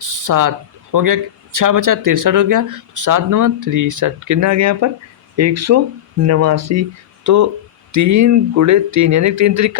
7 हो गया, 6 बचा 63 हो गया, तो 7×9 = 63, कितना आ गया यहाँ पर 189। तो 3×3 यानी 3×3 =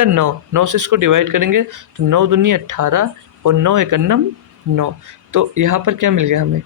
9 से इसको डिवाइड करेंगे तो 9×2 = 18 और 9 एकन्नम 9। तो यहाँ पर क्या मिल गया हमें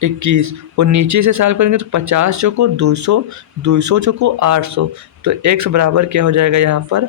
21, और नीचे से सॉल्व करेंगे तो 50 चौको 200, 200 चौको 800, तो x बराबर क्या हो जाएगा यहाँ पर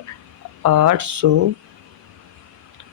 800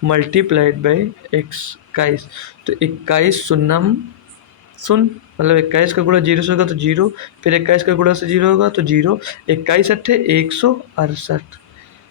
मल्टीप्लाइड बाई 21। तो 21 शून्यम शून्य, मतलब 21 का गुणा 0 से होगा तो 0, फिर 21 का गुणा से 0 होगा तो 0, 21 अट्ठे 168,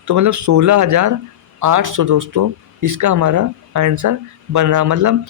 तो मतलब 16,800 दोस्तों इसका हमारा आंसर बन रहा। मतलब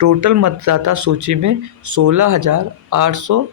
टोटल मतदाता सूची में 16,800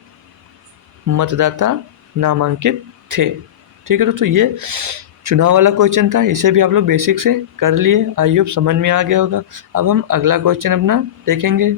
मतदाता नामांकित थे। ठीक है दोस्तों, ये चुनाव वाला क्वेश्चन था, इसे भी आप लोग बेसिक से कर लिए, आई होप समझ में आ गया होगा। अब हम अगला क्वेश्चन अपना देखेंगे।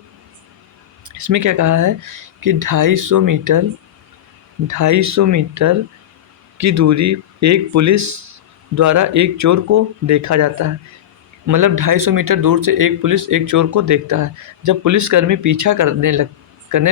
इसमें क्या कहा है कि 250 मीटर की दूरी एक पुलिस द्वारा एक चोर को देखा जाता है। मतलब 250 मीटर दूर से एक पुलिस एक चोर को देखता है। जब पुलिसकर्मी पीछा करने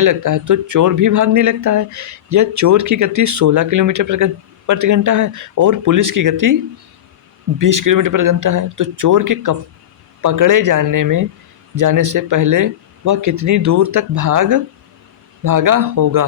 लगता है तो चोर भी भागने लगता है। यह चोर की गति 16 किलोमीटर प्रति घंटा है और पुलिस की गति 20 किलोमीटर प्रति घंटा है। तो चोर के पकड़े जाने से पहले वह कितनी दूर तक भागा होगा।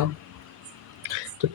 तो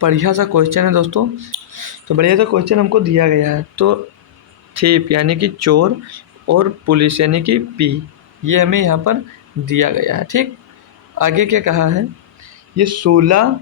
बढ़िया सा क्वेश्चन है दोस्तों। तो बढ़िया सा क्वेश्चन हमको दिया गया है। तो थीप यानी कि चोर और पुलिस यानी कि पी, ये हमें यहाँ पर दिया गया है। ठीक, आगे क्या कहा है, ये 16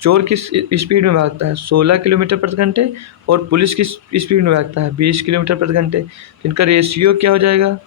चोर किस स्पीड में भागता है? 16 किलोमीटर प्रति घंटे। और पुलिस किस स्पीड में भागता है? 20 किलोमीटर प्रति घंटे। इनका रेशियो क्या हो जाएगा?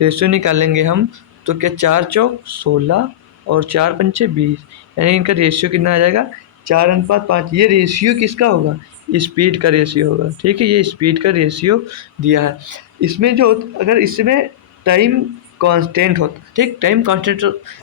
रेशियो निकालेंगे हम तो क्या 4 चौक 16 और 4 पंचे 20, यानी इनका रेशियो कितना आ जाएगा? 4:5। ये रेशियो किसका होगा? स्पीड का रेशियो होगा। ठीक है, ये स्पीड का रेशियो दिया है। इसमें जो अगर इसमें टाइम कांस्टेंट होता, ठीक, टाइम कांस्टेंट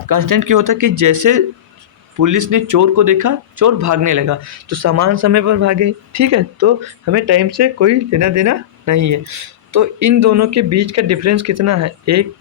कांस्टेंट क्यों होता है कि जैसे पुलिस ने चोर को देखा, चोर भागने लगा तो समान समय पर भागे। ठीक है, तो हमें टाइम से कोई लेना देना नहीं है। तो इन दोनों के बीच का डिफरेंस कितना है? एक,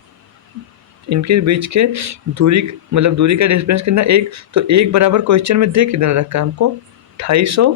इनके बीच के दूरी, मतलब दूरी का डिफरेंस कितना? एक। तो एक बराबर क्वेश्चन में दे कितना रखा है हमको? 250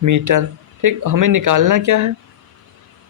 मीटर। ठीक, हमें निकालना क्या है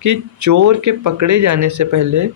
कि चोर के पकड़े जाने से पहले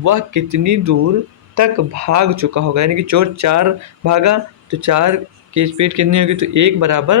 वह कितनी दूर तक भाग चुका होगा। यानी कि चोर 4 भागा तो 4 की स्पीड कितनी होगी? तो 1 बराबर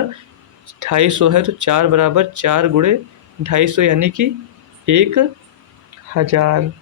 250 है, तो 4 बराबर 4 गुणे 250, यानी कि 1000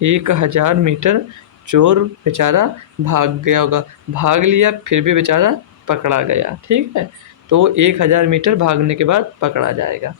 1000 मीटर चोर बेचारा भाग गया होगा। भाग लिया फिर भी बेचारा पकड़ा गया। ठीक है, तो 1000 मीटर भागने के बाद पकड़ा जाएगा।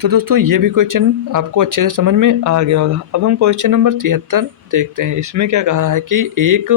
तो दोस्तों ये भी क्वेश्चन आपको अच्छे से समझ में आ गया होगा। अब हम क्वेश्चन नंबर 73 देखते हैं। इसमें क्या कहा है कि एक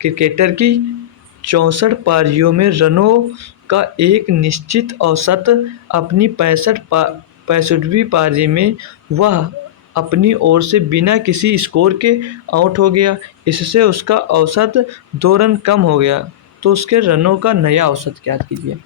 क्रिकेटर की 64 पारियों में रनों का एक निश्चित औसत अपनी 65वीं पारी में वह अपनी ओर से बिना किसी स्कोर के आउट हो गया। इससे उसका औसत 2 रन कम हो गया, तो उसके रनों का नया औसत ज्ञात कीजिए।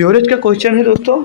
एवरेज का क्वेश्चन है दोस्तों,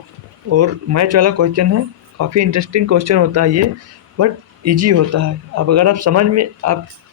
और मैच वाला क्वेश्चन है। काफ़ी इंटरेस्टिंग क्वेश्चन होता है ये, बट इजी होता है। अब अगर आप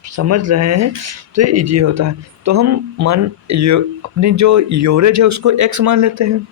समझ रहे हैं तो ये इजी होता है। तो हम अपनी जो एवरेज है उसको एक्स मान लेते हैं।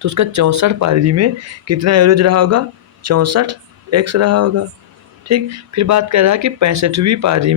तो उसका 64 पारी में कितना एवरेज रहा होगा? 64 एक्स रहा होगा। ठीक, फिर बात कर रहा है कि 65वीं पारी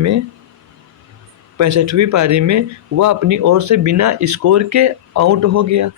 में वह अपनी ओर से बिना स्कोर के आउट हो गया।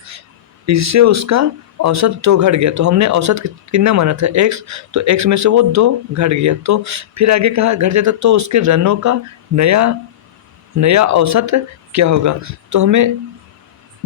इससे उसका औसत 2 घट गया। तो हमने औसत कितना माना था? एक्स, तो एक्स में से वो 2 घट गया। तो फिर आगे कहा घट जाता तो उसके रनों का नया औसत क्या होगा? तो हमें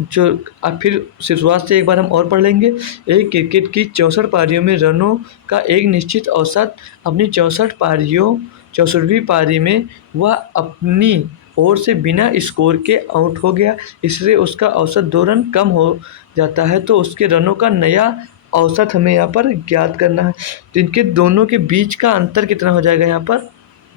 जो अब फिर शुरुआत से एक बार हम और पढ़ लेंगे। एक क्रिकेट की 64 पारियों में रनों का एक निश्चित औसत अपनी 64वीं पारी में वह अपनी ओर से बिना स्कोर के आउट हो गया। इससे उसका औसत 2 रन कम हो जाता है, तो उसके रनों का नया औसत हमें यहाँ पर ज्ञात करना है। तो इनके दोनों के बीच का अंतर कितना हो जाएगा? यहाँ पर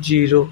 0।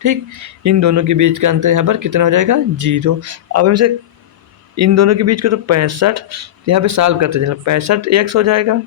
ठीक, इन दोनों के बीच का अंतर यहाँ पर कितना हो जाएगा? 0। अब हमसे इन दोनों के बीच का तो 65, यहाँ पे सॉल्व करते चलना। 65 एक्स हो जाएगा,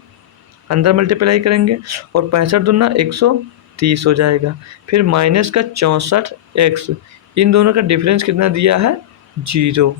अंदर मल्टीप्लाई करेंगे, और 65 दूना 130 हो जाएगा। फिर माइनस का 64 एक्स, इन दोनों का डिफरेंस कितना दिया है? 0।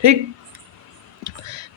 ठीक,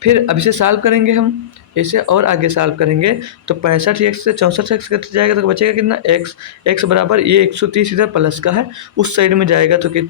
फिर अब इसे सॉल्व करेंगे हम, इसे और आगे सॉल्व करेंगे तो 65 एक्स से 64 एक्स कट जाएगा तो बचेगा कितना? एक्स। एक्स बराबर ये 130 इधर प्लस का है, उस साइड में जाएगा तो कि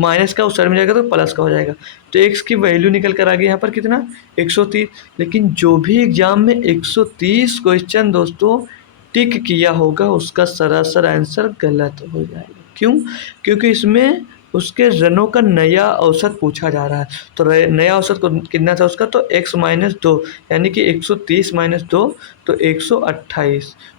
माइनस का उस साइड में जाएगा तो प्लस का हो जाएगा। तो एक्स की वैल्यू निकल कर आ गई यहाँ पर कितना? 130। लेकिन जो भी एग्जाम में 130 क्वेश्चन दोस्तों टिक किया होगा उसका सरासर आंसर गलत हो जाएगा। क्यों? क्योंकि इसमें उसके रनों का नया औसत पूछा जा रहा है। तो नया औसत कितना था उसका? तो x माइनस 2, यानी कि 130 माइनस 2 तो 128।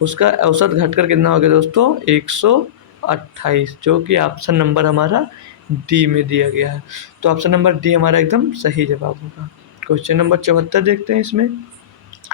उसका औसत घटकर कितना हो गया दोस्तों? 128, जो कि ऑप्शन नंबर हमारा डी में दिया गया है। तो ऑप्शन नंबर डी हमारा एकदम सही जवाब होगा। क्वेश्चन नंबर 74 देखते हैं। इसमें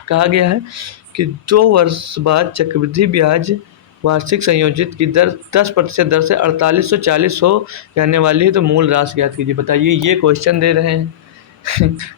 कहा गया है कि 2 वर्ष बाद चक्रवृद्धि ब्याज वार्षिक संयोजित की दर 10% दर से 4840 हो जाने वाली है, तो मूल राशि ज्ञात कीजिए। बताइए, ये क्वेश्चन दे रहे हैं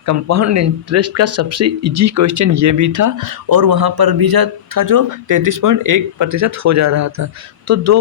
कंपाउंड इंटरेस्ट का सबसे इजी क्वेश्चन ये भी था, और वहाँ पर भी था जो 33.1% हो जा रहा था। तो 2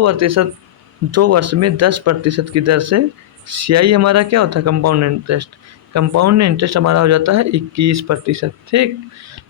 वर्ष में 10% की दर से CI हमारा क्या होता है? Compound interest. कंपाउंड इंटरेस्ट हमारा हो जाता है 21%। ठीक,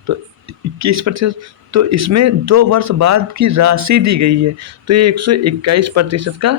तो 21%, तो इसमें 2 वर्ष बाद की राशि दी गई है, तो ये 121% का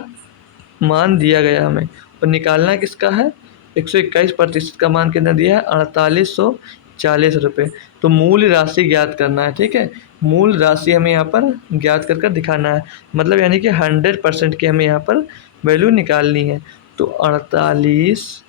मान दिया गया हमें, और निकालना किसका है? 121% का मान कितना दिया है? 4840 रुपये। तो मूल राशि ज्ञात करना है। ठीक है, मूल राशि हमें यहाँ पर ज्ञात कर दिखाना है, मतलब यानी कि 100% की हमें यहाँ पर वैल्यू निकालनी है। तो 48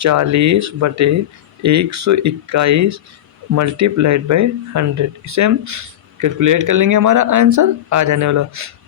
40/121 मल्टीप्लाइड बाई 100। इसे हम कैलकुलेट कर लेंगे, हमारा आंसर आ जाने वाला।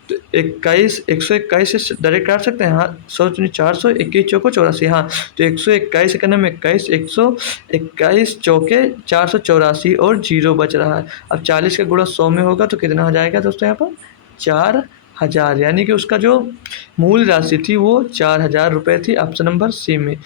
तो 121 से डायरेक्ट काट सकते हैं, हाँ 100 21 चौको 84, हाँ तो 121 करने में 21, 121 चौके 484 और जीरो बच रहा है। अब 40 का गुणा 100 में होगा तो कितना हो जाएगा दोस्तों यहाँ पर 4000, यानी कि उसका जो मूल राशि थी वो 4000 रुपये थी, ऑप्शन नंबर सी में।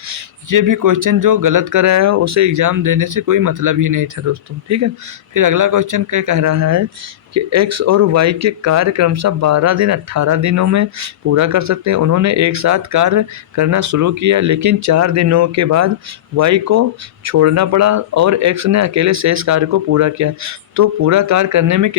ये भी क्वेश्चन जो गलत कर रहा है उसे एग्ज़ाम देने से कोई मतलब ही नहीं था दोस्तों, ठीक है। फिर अगला क्वेश्चन क्या कह रहा है कि एक्स और वाई के कार्य क्रमशः 12 दिन 18 दिनों में पूरा कर सकते हैं। उन्होंने एक साथ कार्य करना शुरू किया, लेकिन 4 दिनों के बाद वाई को छोड़ना पड़ा और एक्स ने अकेले शेष कार्य को पूरा किया। तो पूरा कार्य करने में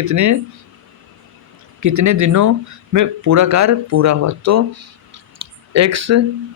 कितने दिनों में पूरा कार्य पूरा हुआ? तो एक्स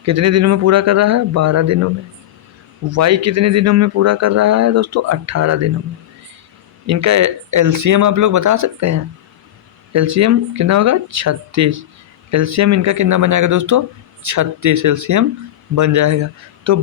कितने दिनों में पूरा कर रहा है? 12 दिनों में। वाई कितने दिनों में पूरा कर रहा है दोस्तों? 18 दिनों में। इनका एलसीएम आप लोग बता सकते हैं? एलसीएम कितना होगा? 36। एलसीएम इनका कितना बन जाएगा दोस्तों? 36 एलसीएम बन जाएगा। तो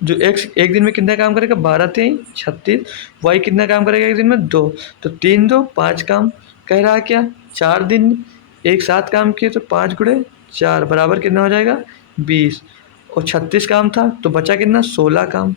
जो एक्स एक दिन में कितना काम करेगा? 12 3 36। वाई कितना काम करेगा एक दिन में? 2। तो 3 2 5 काम कह रहा है क्या? 4 दिन एक साथ काम किए तो 5 गुणे 4 बराबर कितना हो जाएगा? 20। और 36 काम था तो बचा कितना? 16 काम।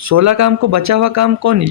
16 काम को बचा हुआ काम कौन?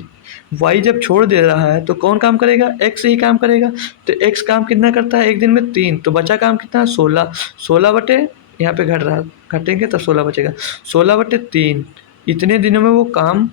वाई जब छोड़ दे रहा है तो कौन काम करेगा? एक्स ही काम करेगा। तो एक्स काम कितना करता है एक दिन में? 3। तो बचा काम कितना? 16। 16 बटे यहाँ पे घट रहा, घटेंगे तब 16 बचेगा। 16/3 इतने दिनों में वो काम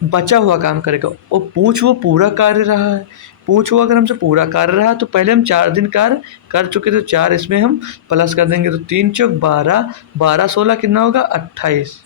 बचा हुआ काम करेगा। और पूछ वो पूरा कार्य रहा है, पूछ वो अगर हमसे पूरा कार्य रहा तो पहले हम 4 दिन कार्य कर चुके, तो 4 इसमें हम प्लस कर देंगे। तो 3 चौक 12, 12 16 कितना होगा? 28।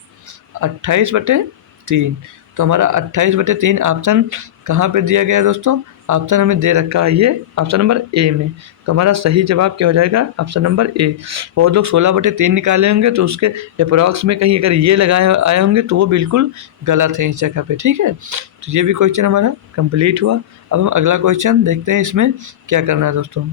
28/3। तो हमारा 28/3 ऑप्शन कहाँ पे दिया गया है दोस्तों? ऑप्शन हमें दे रखा है ये ऑप्शन नंबर ए में। तो हमारा सही जवाब क्या हो जाएगा? Option number A. बहुत लोग 16/3 निकाले होंगे तो उसके अप्रॉक्स में कहीं अगर ये लगाए आए होंगे तो वो बिल्कुल गलत है इस जगह पे, ठीक है। तो ये भी क्वेश्चन हमारा कंप्लीट हुआ। अब हम अगला क्वेश्चन देखते हैं, इसमें क्या करना है दोस्तों।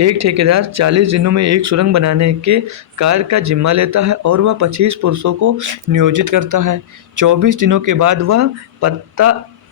एक ठेकेदार 40 दिनों में एक सुरंग बनाने के कार्य का जिम्मा लेता है और वह 25 पुरुषों को नियोजित करता है। 24 दिनों के बाद वह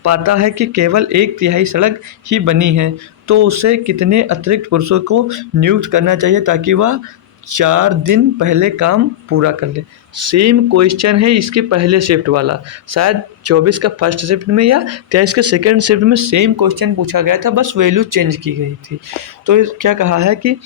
पाता है कि केवल 1/3 सड़क ही बनी है, तो उसे कितने अतिरिक्त पुरुषों को नियुक्त करना चाहिए ताकि वह 4 दिन पहले काम पूरा कर ले। सेम क्वेश्चन है इसके पहले शिफ्ट वाला, शायद 24 का फर्स्ट शिफ्ट में या 23 के सेकेंड शिफ्ट में सेम क्वेश्चन पूछा गया था, बस वैल्यू चेंज की गई थी। तो क्या कहा है कि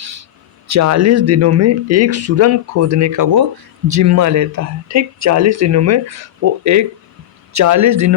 40 दिनों में एक सुरंग खोदने का वो जिम्मा लेता है, ठीक। 40 दिनों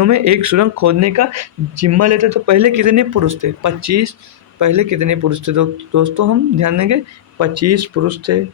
में एक सुरंग खोदने का जिम्मा लेता है। तो पहले कितने पुरुष थे? 25। पहले कितने पुरुष थे दोस्तों? हम ध्यान देंगे 25 पुरुष थे।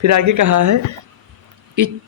फिर आगे कहा है कि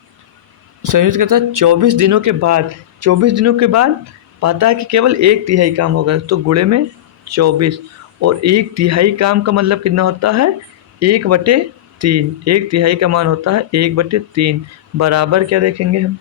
संयुक्त करता है 24 दिनों के बाद, 24 दिनों के बाद पाता है कि केवल 1/3 काम होगा, तो गुणे में 24। और 1/3 काम का मतलब कितना होता है? 1/3। 1/3 का मान होता है 1/3 बराबर क्या देखेंगे हम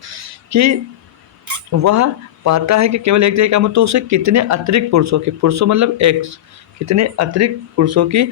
कि वह पाता है कि केवल 1/3 काम हो, तो उसे कितने अतिरिक्त पुरुषों मतलब एक्स, कितने अतिरिक्त पुरुषों की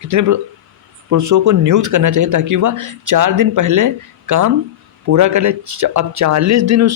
कितने पुरुषों को नियुक्त करना चाहिए ताकि वह 4 दिन पहले काम पूरा कर ले। अब 40 दिन में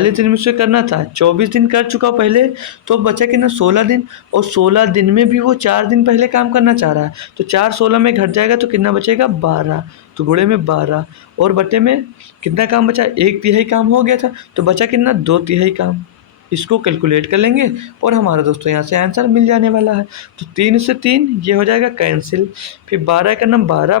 उसे करना था, 24 दिन कर चुका पहले, तो बचा कितना? 16 दिन। और 16 दिन में भी वो 4 दिन पहले काम करना चाह रहा है, तो 4 16 में घट जाएगा तो कितना बचेगा? 12। तो गुणे में 12 और बटे में कितना काम बचा? 1/3 काम हो गया था, तो बचा कितना? 2/3 काम। इसको कैलकुलेट कर लेंगे और हमारा दोस्तों यहाँ से आंसर मिल जाने वाला है। तो 3 से 3 ये हो जाएगा कैंसिल। फिर 12 का नाम 12,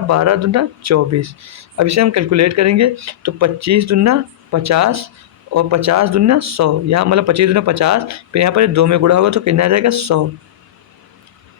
12 दूना 24। अब इसे हम कैलकुलेट करेंगे तो 25 दूना 50 और 50 दूना 100। यहाँ मतलब 25 दूना 50, फिर यहाँ पर 2 में गुणा होगा तो कितना आ जाएगा? 100।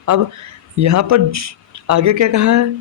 अब यहाँ पर आगे क्या कहा है?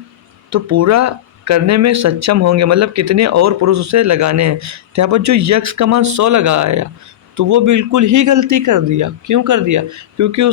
तो पूरा करने में सक्षम होंगे, मतलब कितने और पुरुष उसे लगाने हैं। तो यहाँ पर जो यक्स का मान 100 लगाया तो वो बिल्कुल ही गलती कर दिया। क्यों कर दिया? क्योंकि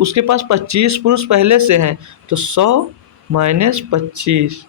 उसके पास 25 पुरुष पहले से हैं, तो 100 माइनस 25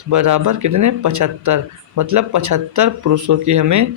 तो बराबर कितने? 75। मतलब 75 पुरुषों की हमें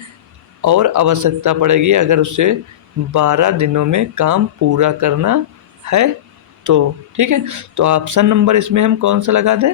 और आवश्यकता पड़ेगी अगर उसे 12 दिनों में काम पूरा करना है तो, ठीक है। तो ऑप्शन नंबर इसमें हम कौन सा लगा दें?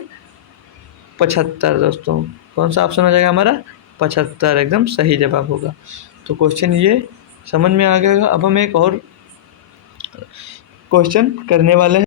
75 दोस्तों। कौन सा ऑप्शन हो जाएगा हमारा? 75 एकदम सही जवाब होगा। तो क्वेश्चन ये समझ में आ गया। अब हम एक और क्वेश्चन करने वाले हैं।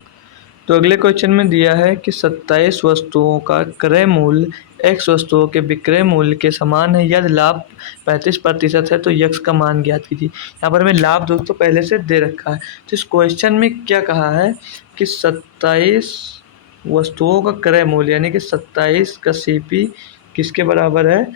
तो अगले क्वेश्चन में दिया है कि 27 वस्तुओं का क्रय मूल्य x वस्तुओं के विक्रय मूल्य के समान है, यदि लाभ 35% है तो x का मान ज्ञात कीजिए। यहाँ पर हमें लाभ दोस्तों पहले से दे रखा है। तो इस क्वेश्चन में क्या कहा है कि 27 वस्तुओं का क्रय मूल्य यानी कि 27 का CP किसके बराबर है?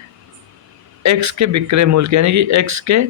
x के विक्रय मूल्य के, यानी कि x के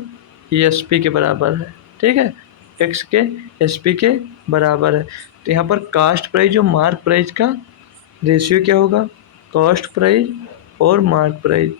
SP के बराबर है। ठीक है, x के SP के बराबर है। तो यहाँ पर कास्ट प्राइस और मार्क प्राइस का रेशियो क्या होगा? कॉस्ट प्राइस और मार्क प्राइस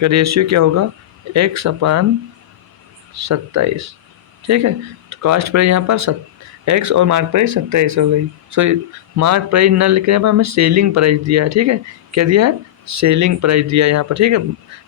का रेशियो क्या होगा? x/27। ठीक है, तो कास्ट प्राइस यहाँ पर x और मार्क प्राइस 27 हो गई। सॉरी, मार्क प्राइस न लिखने पर हमें सेलिंग प्राइस दिया है। ठीक है, क्या दिया है? सेलिंग प्राइस दिया है यहाँ पर। ठीक है,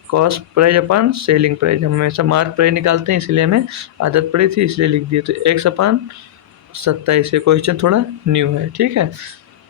कॉस्ट प्राइस अपन सेलिंग प्राइस, हम हमेशा मार्क प्राइस निकालते हैं इसलिए हमें आदत पड़ी थी इसलिए लिख दिए। तो x/27 है। क्वेश्चन थोड़ा न्यू है। ठीक है,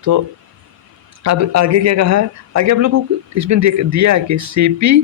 तो अब आगे क्या कहा है? आगे आप लोगों को इसमें दिया है कि CP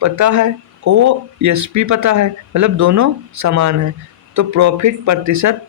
पता है, OSP पता है, मतलब दोनों समान है। तो प्रॉफिट प्रतिशत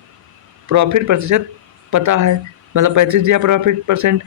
पता है, मतलब 35 दिया प्रॉफिट परसेंट।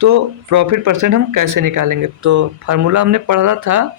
तो प्रॉफिट परसेंट हम कैसे निकालेंगे? तो फार्मूला हमने पढ़ा था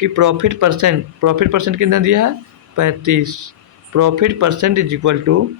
कि प्रॉफिट परसेंट कितना दिया है? 35। Profit percent is equal to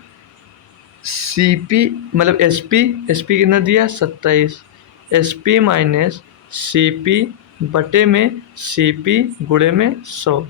CP मतलब SP कितना दिया? 27। SP माइनस CP बटे में CP गुणे में 100।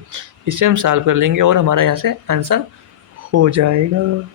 इसे हम सॉल्व कर लेंगे और हमारा यहाँ से आंसर हो जाएगा।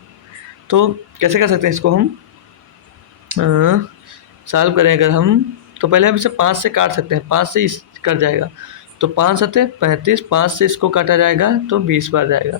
तो कैसे कर सकते हैं इसको हम सॉल्व करें? अगर हम तो पहले हम इसे 5 से काट सकते हैं, 5 से इस कट जाएगा तो 5 सत्ते 35, 5 से इसको काटा जाएगा तो 20 बार जाएगा।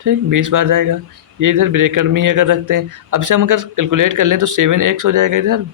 ठीक, 20 बार जाएगा। ये इधर ब्रैकेट में ही अगर रखते हैं, अब से हम अगर कैलकुलेट कर लें तो 7x हो जाएगा इधर,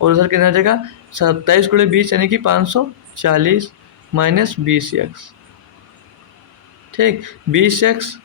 और उधर कितना आ जाएगा? 27 गुणे 20 यानी कि 540 माइनस 20x। ठीक, 20x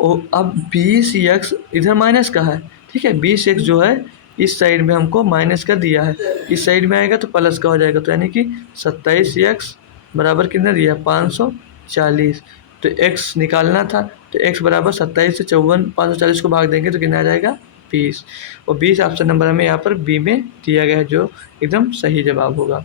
और अब 20x इधर माइनस का है। ठीक है, 20x जो है इस साइड में हमको माइनस का दिया है, इस साइड में आएगा तो प्लस का हो जाएगा। तो यानी कि 27x बराबर कितना दिया? 540। तो x निकालना था, तो x बराबर 27 से 540 को भाग देंगे तो कितना आ जाएगा? 20। और 20 ऑप्शन नंबर हमें यहाँ पर बी में दिया गया है, जो एकदम सही जवाब होगा।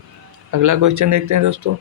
अगला क्वेश्चन देखते हैं दोस्तों,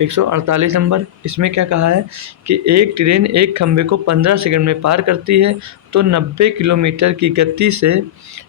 148 नंबर। इसमें क्या कहा है कि एक ट्रेन एक खंभे को 15 सेकंड में पार करती है, तो 90 किलोमीटर की गति से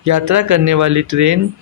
यात्रा करने वाली ट्रेन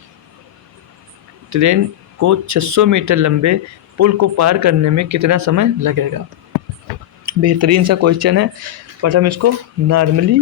को 600 मीटर लंबे पुल को पार करने में कितना समय लगेगा? बेहतरीन सा क्वेश्चन है, बट हम इसको नॉर्मली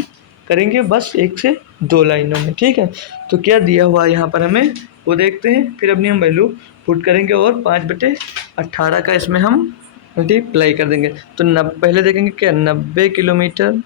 करेंगे बस 1 से 2 लाइनों में। ठीक है, तो क्या दिया हुआ यहाँ पर हमें वो देखते हैं, फिर अपनी हम वैल्यू पुट करेंगे और 5/18 का इसमें हम मल्टीप्लाई कर देंगे। तो पहले देखेंगे क्या 90 किलोमीटर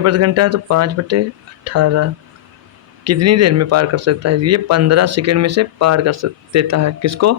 प्रति घंटा है, तो 5/18 कितनी देर में पार कर सकता है? ये 15 सेकंड में से पार कर देता है। किसको?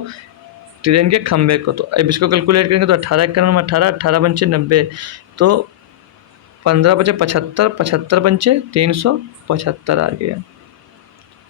ट्रेन के खंभे को। तो अब इसको कैलकुलेट करेंगे तो 18 का 18, 18 पंचे 90, तो 15 बचे 75, 75 पंचे 375 आ गया।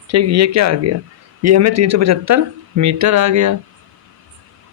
ठीक, ये क्या आ गया? ये हमें 375 मीटर आ गया।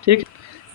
ठीक,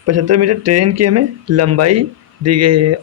75 मीटर ट्रेन की हमें लंबाई दी गई है,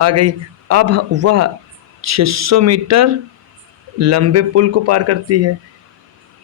आ गई। अब वह 600 मीटर लंबे पुल को पार करती है,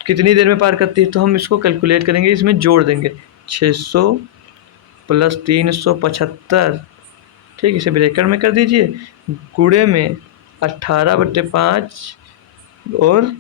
कितनी देर में पार करती है? तो हम इसको कैलकुलेट करेंगे, इसमें जोड़ देंगे 600 प्लस 375। ठीक, इसे ब्रैकेट में कर दीजिए, गुणे में 18/5 और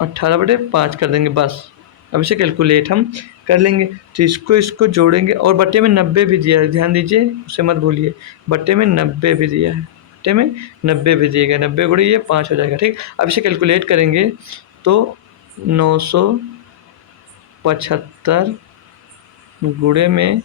18/5 कर देंगे बस। अब इसे कैलकुलेट हम कर लेंगे, तो इसको जोड़ेंगे और बट्टे में 90 भी दिया है, ध्यान दीजिए, उसे मत भूलिए, बट्टे में 90 भी दिया है, बट्टे में 90 भी दिएगा, 90 गुणे ये 5 हो जाएगा। ठीक, अब इसे कैलकुलेट करेंगे तो 975 गुणे में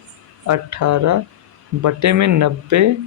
18 बटे में 90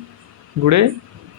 गुणे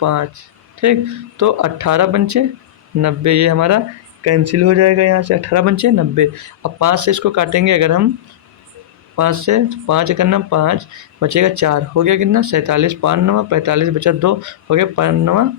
5। ठीक, तो 18 पंचे 90, ये हमारा कैंसिल हो जाएगा यहाँ से, 18 पंचे 90। अब 5 से इसको काटेंगे अगर हम, 5 से 5 करना 5 बचेगा 4, हो गया कितना? 47, 5 9 45 बचा 2, हो गया 5 9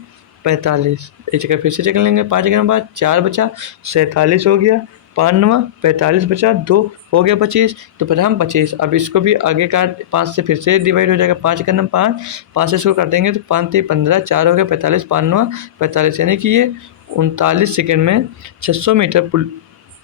45। एक जगह फिर से चेक कर लेंगे, 5 जगह 5, 4 बचा, 47 हो गया, 5 9 45 बचा, 2 हो गया 25। तो फिर हम 25, अब इसको भी आगे काट 5 से फिर से डिवाइड हो जाएगा, 5 का 5, 5 से इसको काटेंगे तो 5 3 15, 4 हो गया 45, 5 9 45, यानी कि ये 39 सेकेंड में 600 मीटर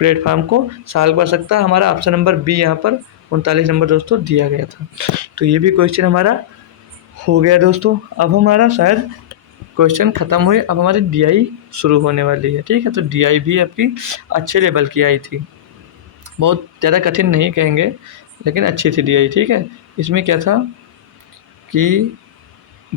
प्लेटफार्म को सॉल्व कर सकता है। हमारा ऑप्शन नंबर बी यहाँ पर 39 नंबर दोस्तों दिया गया था। तो ये भी क्वेश्चन हमारा हो गया दोस्तों। अब हमारा शायद क्वेश्चन ख़त्म हुए, अब हमारी डीआई शुरू होने वाली है। ठीक है, तो डीआई भी आपकी अच्छे लेवल की आई थी, बहुत ज़्यादा कठिन नहीं कहेंगे लेकिन अच्छी थी डीआई। ठीक है, इसमें क्या था कि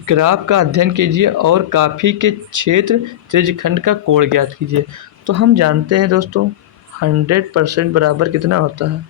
ग्राफ का अध्ययन कीजिए और काफी के क्षेत्र त्रिज्यखंड का कोण ज्ञात कीजिए। तो हम जानते हैं दोस्तों 100% बराबर कितना होता है,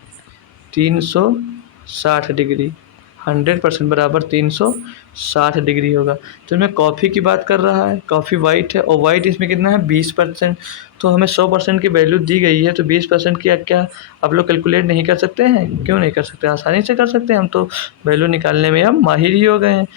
360 डिग्री। 100% बराबर 360 डिग्री होगा। तो इसमें कॉफ़ी की बात कर रहा है, कॉफ़ी वाइट है और वाइट इसमें कितना है 20%। तो हमें 100% की वैल्यू दी गई है, तो 20% की क्या आप लोग कैलकुलेट नहीं कर सकते हैं? क्यों नहीं कर सकते, आसानी से कर सकते हैं, हम तो वैल्यू निकालने में हम माहिर ही हो गए हैं।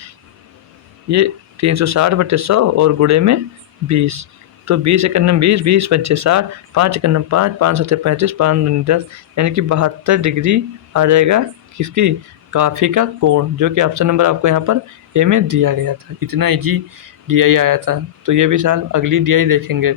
ये 360/100 और गुणे में 20, तो 20 एकम 20, 20 पंचे 60, 5 एकम 5, 5 सत्ते 35, 5 दूनी 10, यानी कि 72 डिग्री आ जाएगा किसकी, काफ़ी का कोण, जो कि ऑप्शन नंबर आपको यहाँ पर ए में दिया गया था। इतना इजी डीआई आया था। तो ये भी साल अगली डीआई देखेंगे।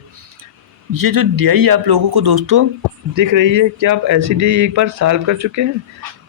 ये जो डीआई आप लोगों को दोस्तों दिख रही है, क्या आप ऐसी डीआई एक बार सॉल्व कर चुके हैं?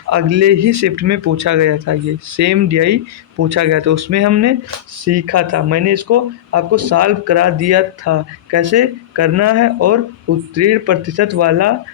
अगले ही शिफ्ट में पूछा गया था, ये सेम डीआई पूछा गया था, उसमें हमने सीखा था, मैंने इसको आपको सॉल्व करा दिया था कैसे करना है। और उत्तीर्ण प्रतिशत वाला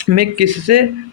में किससे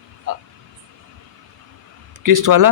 किस्त वाला,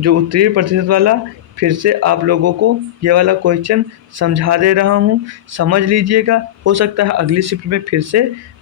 जो उत्तीर्ण प्रतिशत वाला, फिर से आप लोगों को ये वाला क्वेश्चन समझा दे रहा हूँ, समझ लीजिएगा। हो सकता है अगली शिफ्ट में फिर से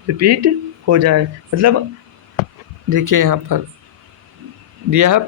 रिपीट हो जाए। मतलब देखिए यहाँ पर दिया है,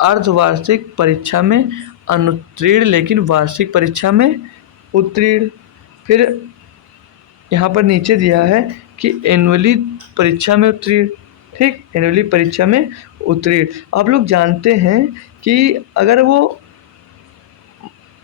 अर्धवार्षिक परीक्षा में अनुत्तीर्ण लेकिन वार्षिक परीक्षा में उत्तीर्ण। फिर यहाँ पर नीचे दिया है कि एनुअली परीक्षा में उत्तीर्ण। ठीक, एनुअली परीक्षा में उत्तीर्ण। आप लोग जानते हैं कि अगर वो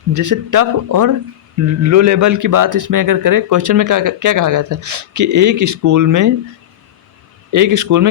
जैसे टफ और लो लेवल की बात इसमें अगर करें, क्वेश्चन में क्या क्या कहा गया था कि एक स्कूल में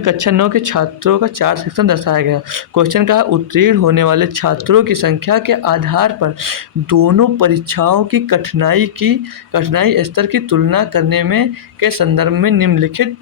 कक्षा 9 के छात्रों का 4 सेक्शन दर्शाया गया। क्वेश्चन का उत्तीर्ण होने वाले छात्रों की संख्या के आधार पर दोनों परीक्षाओं की कठिनाई स्तर की तुलना करने में के संदर्भ में निम्नलिखित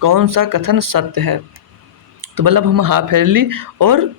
कौन सा कथन सत्य है। तो मतलब हम हाफ ईयरली और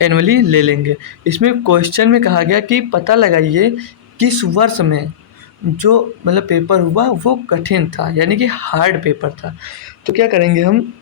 एनुअली ले लेंगे। इसमें क्वेश्चन में कहा गया कि पता लगाइए किस वर्ष में जो मतलब पेपर हुआ वो कठिन था, यानी कि हार्ड पेपर था। तो क्या करेंगे, हम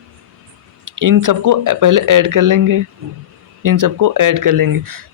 इन सबको पहले ऐड कर लेंगे,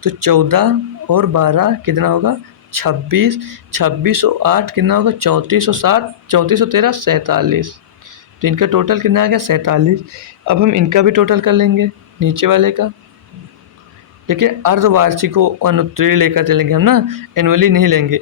तो 14 और 12 कितना होगा 26, 26 और 8 कितना होगा 34 और 7, 34 और 13 47। तो इनका टोटल कितना आ गया 47। अब हम इनका भी टोटल कर लेंगे नीचे वाले का। देखिए अर्धवार्षिक को अनुत्तीर्ण लेकर चलेंगे हम ना, एनुअली नहीं लेंगे,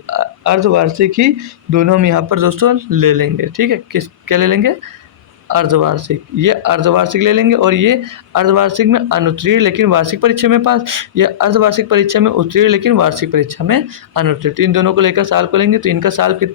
अर्धवार्षिक ही दोनों हम यहाँ पर दोस्तों ले लेंगे। ठीक है, किस क्या ले लेंगे, अर्धवार्षिक, ये अर्धवार्षिक ले लेंगे और ये अर्धवार्षिक में अनुत्तीर्ण लेकिन वार्षिक परीक्षा में पास, ये अर्धवार्षिक परीक्षा में उत्तीर्ण लेकिन वार्षिक परीक्षा में अनुत्तीर्ण। तो इन दोनों को लेकर साल को लेंगे, तो इनका साल के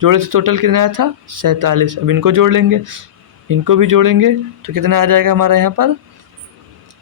जोड़े से टोटल कितना आया था 47। अब इनको जोड़ लेंगे, इनको भी जोड़ेंगे तो कितना आ जाएगा हमारा यहाँ पर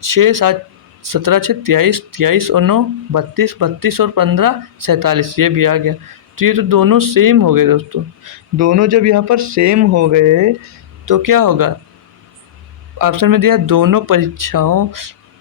6 7 17 6 23, 23 और 9 32, 32 और 15 47, ये भी आ गया। तो ये तो दोनों सेम हो गए दोस्तों। दोनों जब यहाँ पर सेम हो गए तो क्या होगा, ऑप्शन में दिया दोनों परीक्षाओं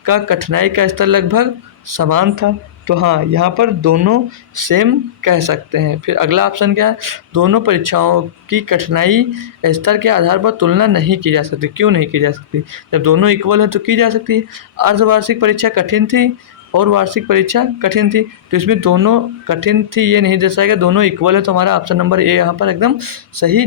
का कठिनाई का स्तर लगभग समान था। तो हाँ, यहाँ पर दोनों सेम कह सकते हैं। फिर अगला ऑप्शन क्या है, दोनों परीक्षाओं की कठिनाई स्तर के आधार पर तुलना नहीं की जा सकती। क्यों नहीं की जा सकती, जब दोनों इक्वल है तो की जा सकती है। अर्धवार्षिक परीक्षा कठिन थी और वार्षिक परीक्षा कठिन थी, तो इसमें दोनों कठिन थी ये नहीं दर्शाएगा, दोनों इक्वल है, तो हमारा ऑप्शन नंबर ए यहाँ पर एकदम सही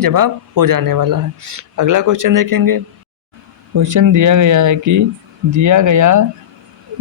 जवाब हो जाने वाला है। अगला क्वेश्चन देखेंगे। क्वेश्चन दिया गया है कि दिया गया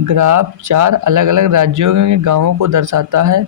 ग्राफ 4 अलग अलग राज्यों के गांवों को दर्शाता है,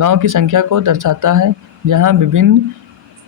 गांव की संख्या को दर्शाता है जहां विभिन्न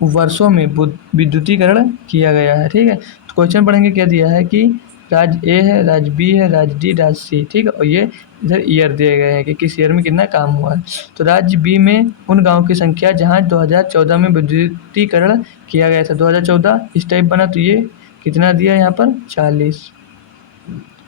वर्षों में विद्युतीकरण किया गया है। ठीक है, तो क्वेश्चन पढ़ेंगे क्या दिया है कि राज्य ए है, राज्य बी है, राज्य डी, राज्य सी, ठीक है। और ये इधर ईयर दिए गए हैं कि किस ईयर में कितना काम हुआ है। तो राज्य बी में उन गाँव की संख्या जहाँ 2014 में विद्युतीकरण किया गया था। 2014 इस टाइप बना, तो ये कितना दिया यहाँ पर 40।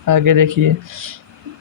आगे देखिए,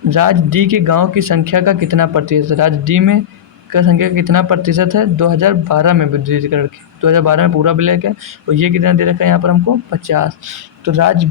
राज्य डी के गांव की संख्या का कितना प्रतिशत है। राज्य डी में का संख्या कितना प्रतिशत है 2012 में विद्युतीकरण की। 2012 में पूरा ब्लैक है, और ये कितना दे रखा है यहाँ पर हमको 50। तो राज्य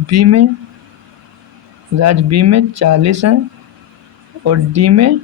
बी में 40 है और डी में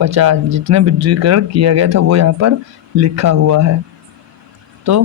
50, जितने विद्युतीकरण किया गया था वो यहाँ पर लिखा हुआ है। तो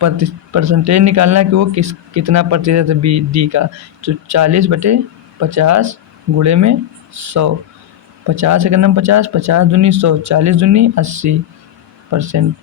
परसेंटेज निकालना है कि वो कितना प्रतिशत है बी डी का। तो 40/50 गुणे में 100, 50 एक नंबर 50, 50 दूनी 100, 40 दूनी 80%।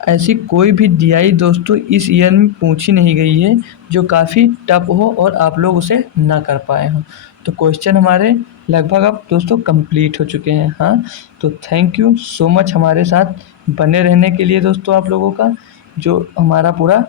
ऐसी कोई भी DI दोस्तों इस ईयर में पूछी नहीं गई है जो काफ़ी टफ हो और आप लोग उसे ना कर पाए हों। तो क्वेश्चन हमारे लगभग अब दोस्तों कंप्लीट हो चुके हैं। हाँ, तो थैंक यू सो मच हमारे साथ बने रहने के लिए दोस्तों, आप लोगों का जो हमारा पूरा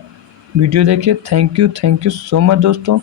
वीडियो देखिए। थैंक यू सो मच दोस्तों।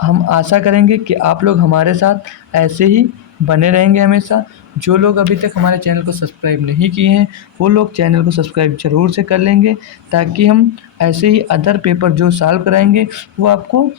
हम आशा करेंगे कि आप लोग हमारे साथ ऐसे ही बने रहेंगे हमेशा। जो लोग अभी तक हमारे चैनल को सब्सक्राइब नहीं किए हैं वो लोग चैनल को सब्सक्राइब ज़रूर से कर लेंगे, ताकि हम ऐसे ही अदर पेपर जो सॉल्व कराएंगे वो आपको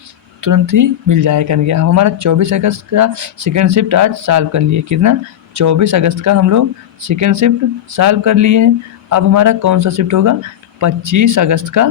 तुरंत ही मिल जाया करेंगे। हमारा 24 अगस्त का सेकेंड शिफ्ट आज सॉल्व कर लिए। कितना 24 अगस्त का हम लोग सेकेंड शिफ्ट सॉल्व कर लिए हैं। अब हमारा कौन सा शिफ्ट होगा 25 अगस्त का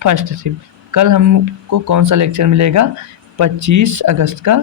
फर्स्ट शिफ्ट। कल हमको कौन सा लेक्चर मिलेगा 25 अगस्त का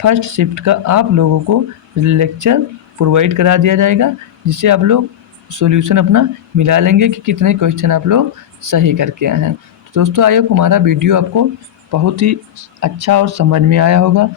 फर्स्ट शिफ्ट का आप लोगों को लेक्चर प्रोवाइड करा दिया जाएगा, जिससे आप लोग सॉल्यूशन अपना मिला लेंगे कि कितने क्वेश्चन आप लोग सही करके आए हैं। तो दोस्तों आई होप हमारा वीडियो आपको बहुत ही अच्छा और समझ में आया होगा।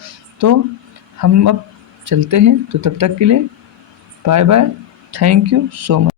तो हम अब चलते हैं, तो तब तक के लिए bye bye, thank you so much.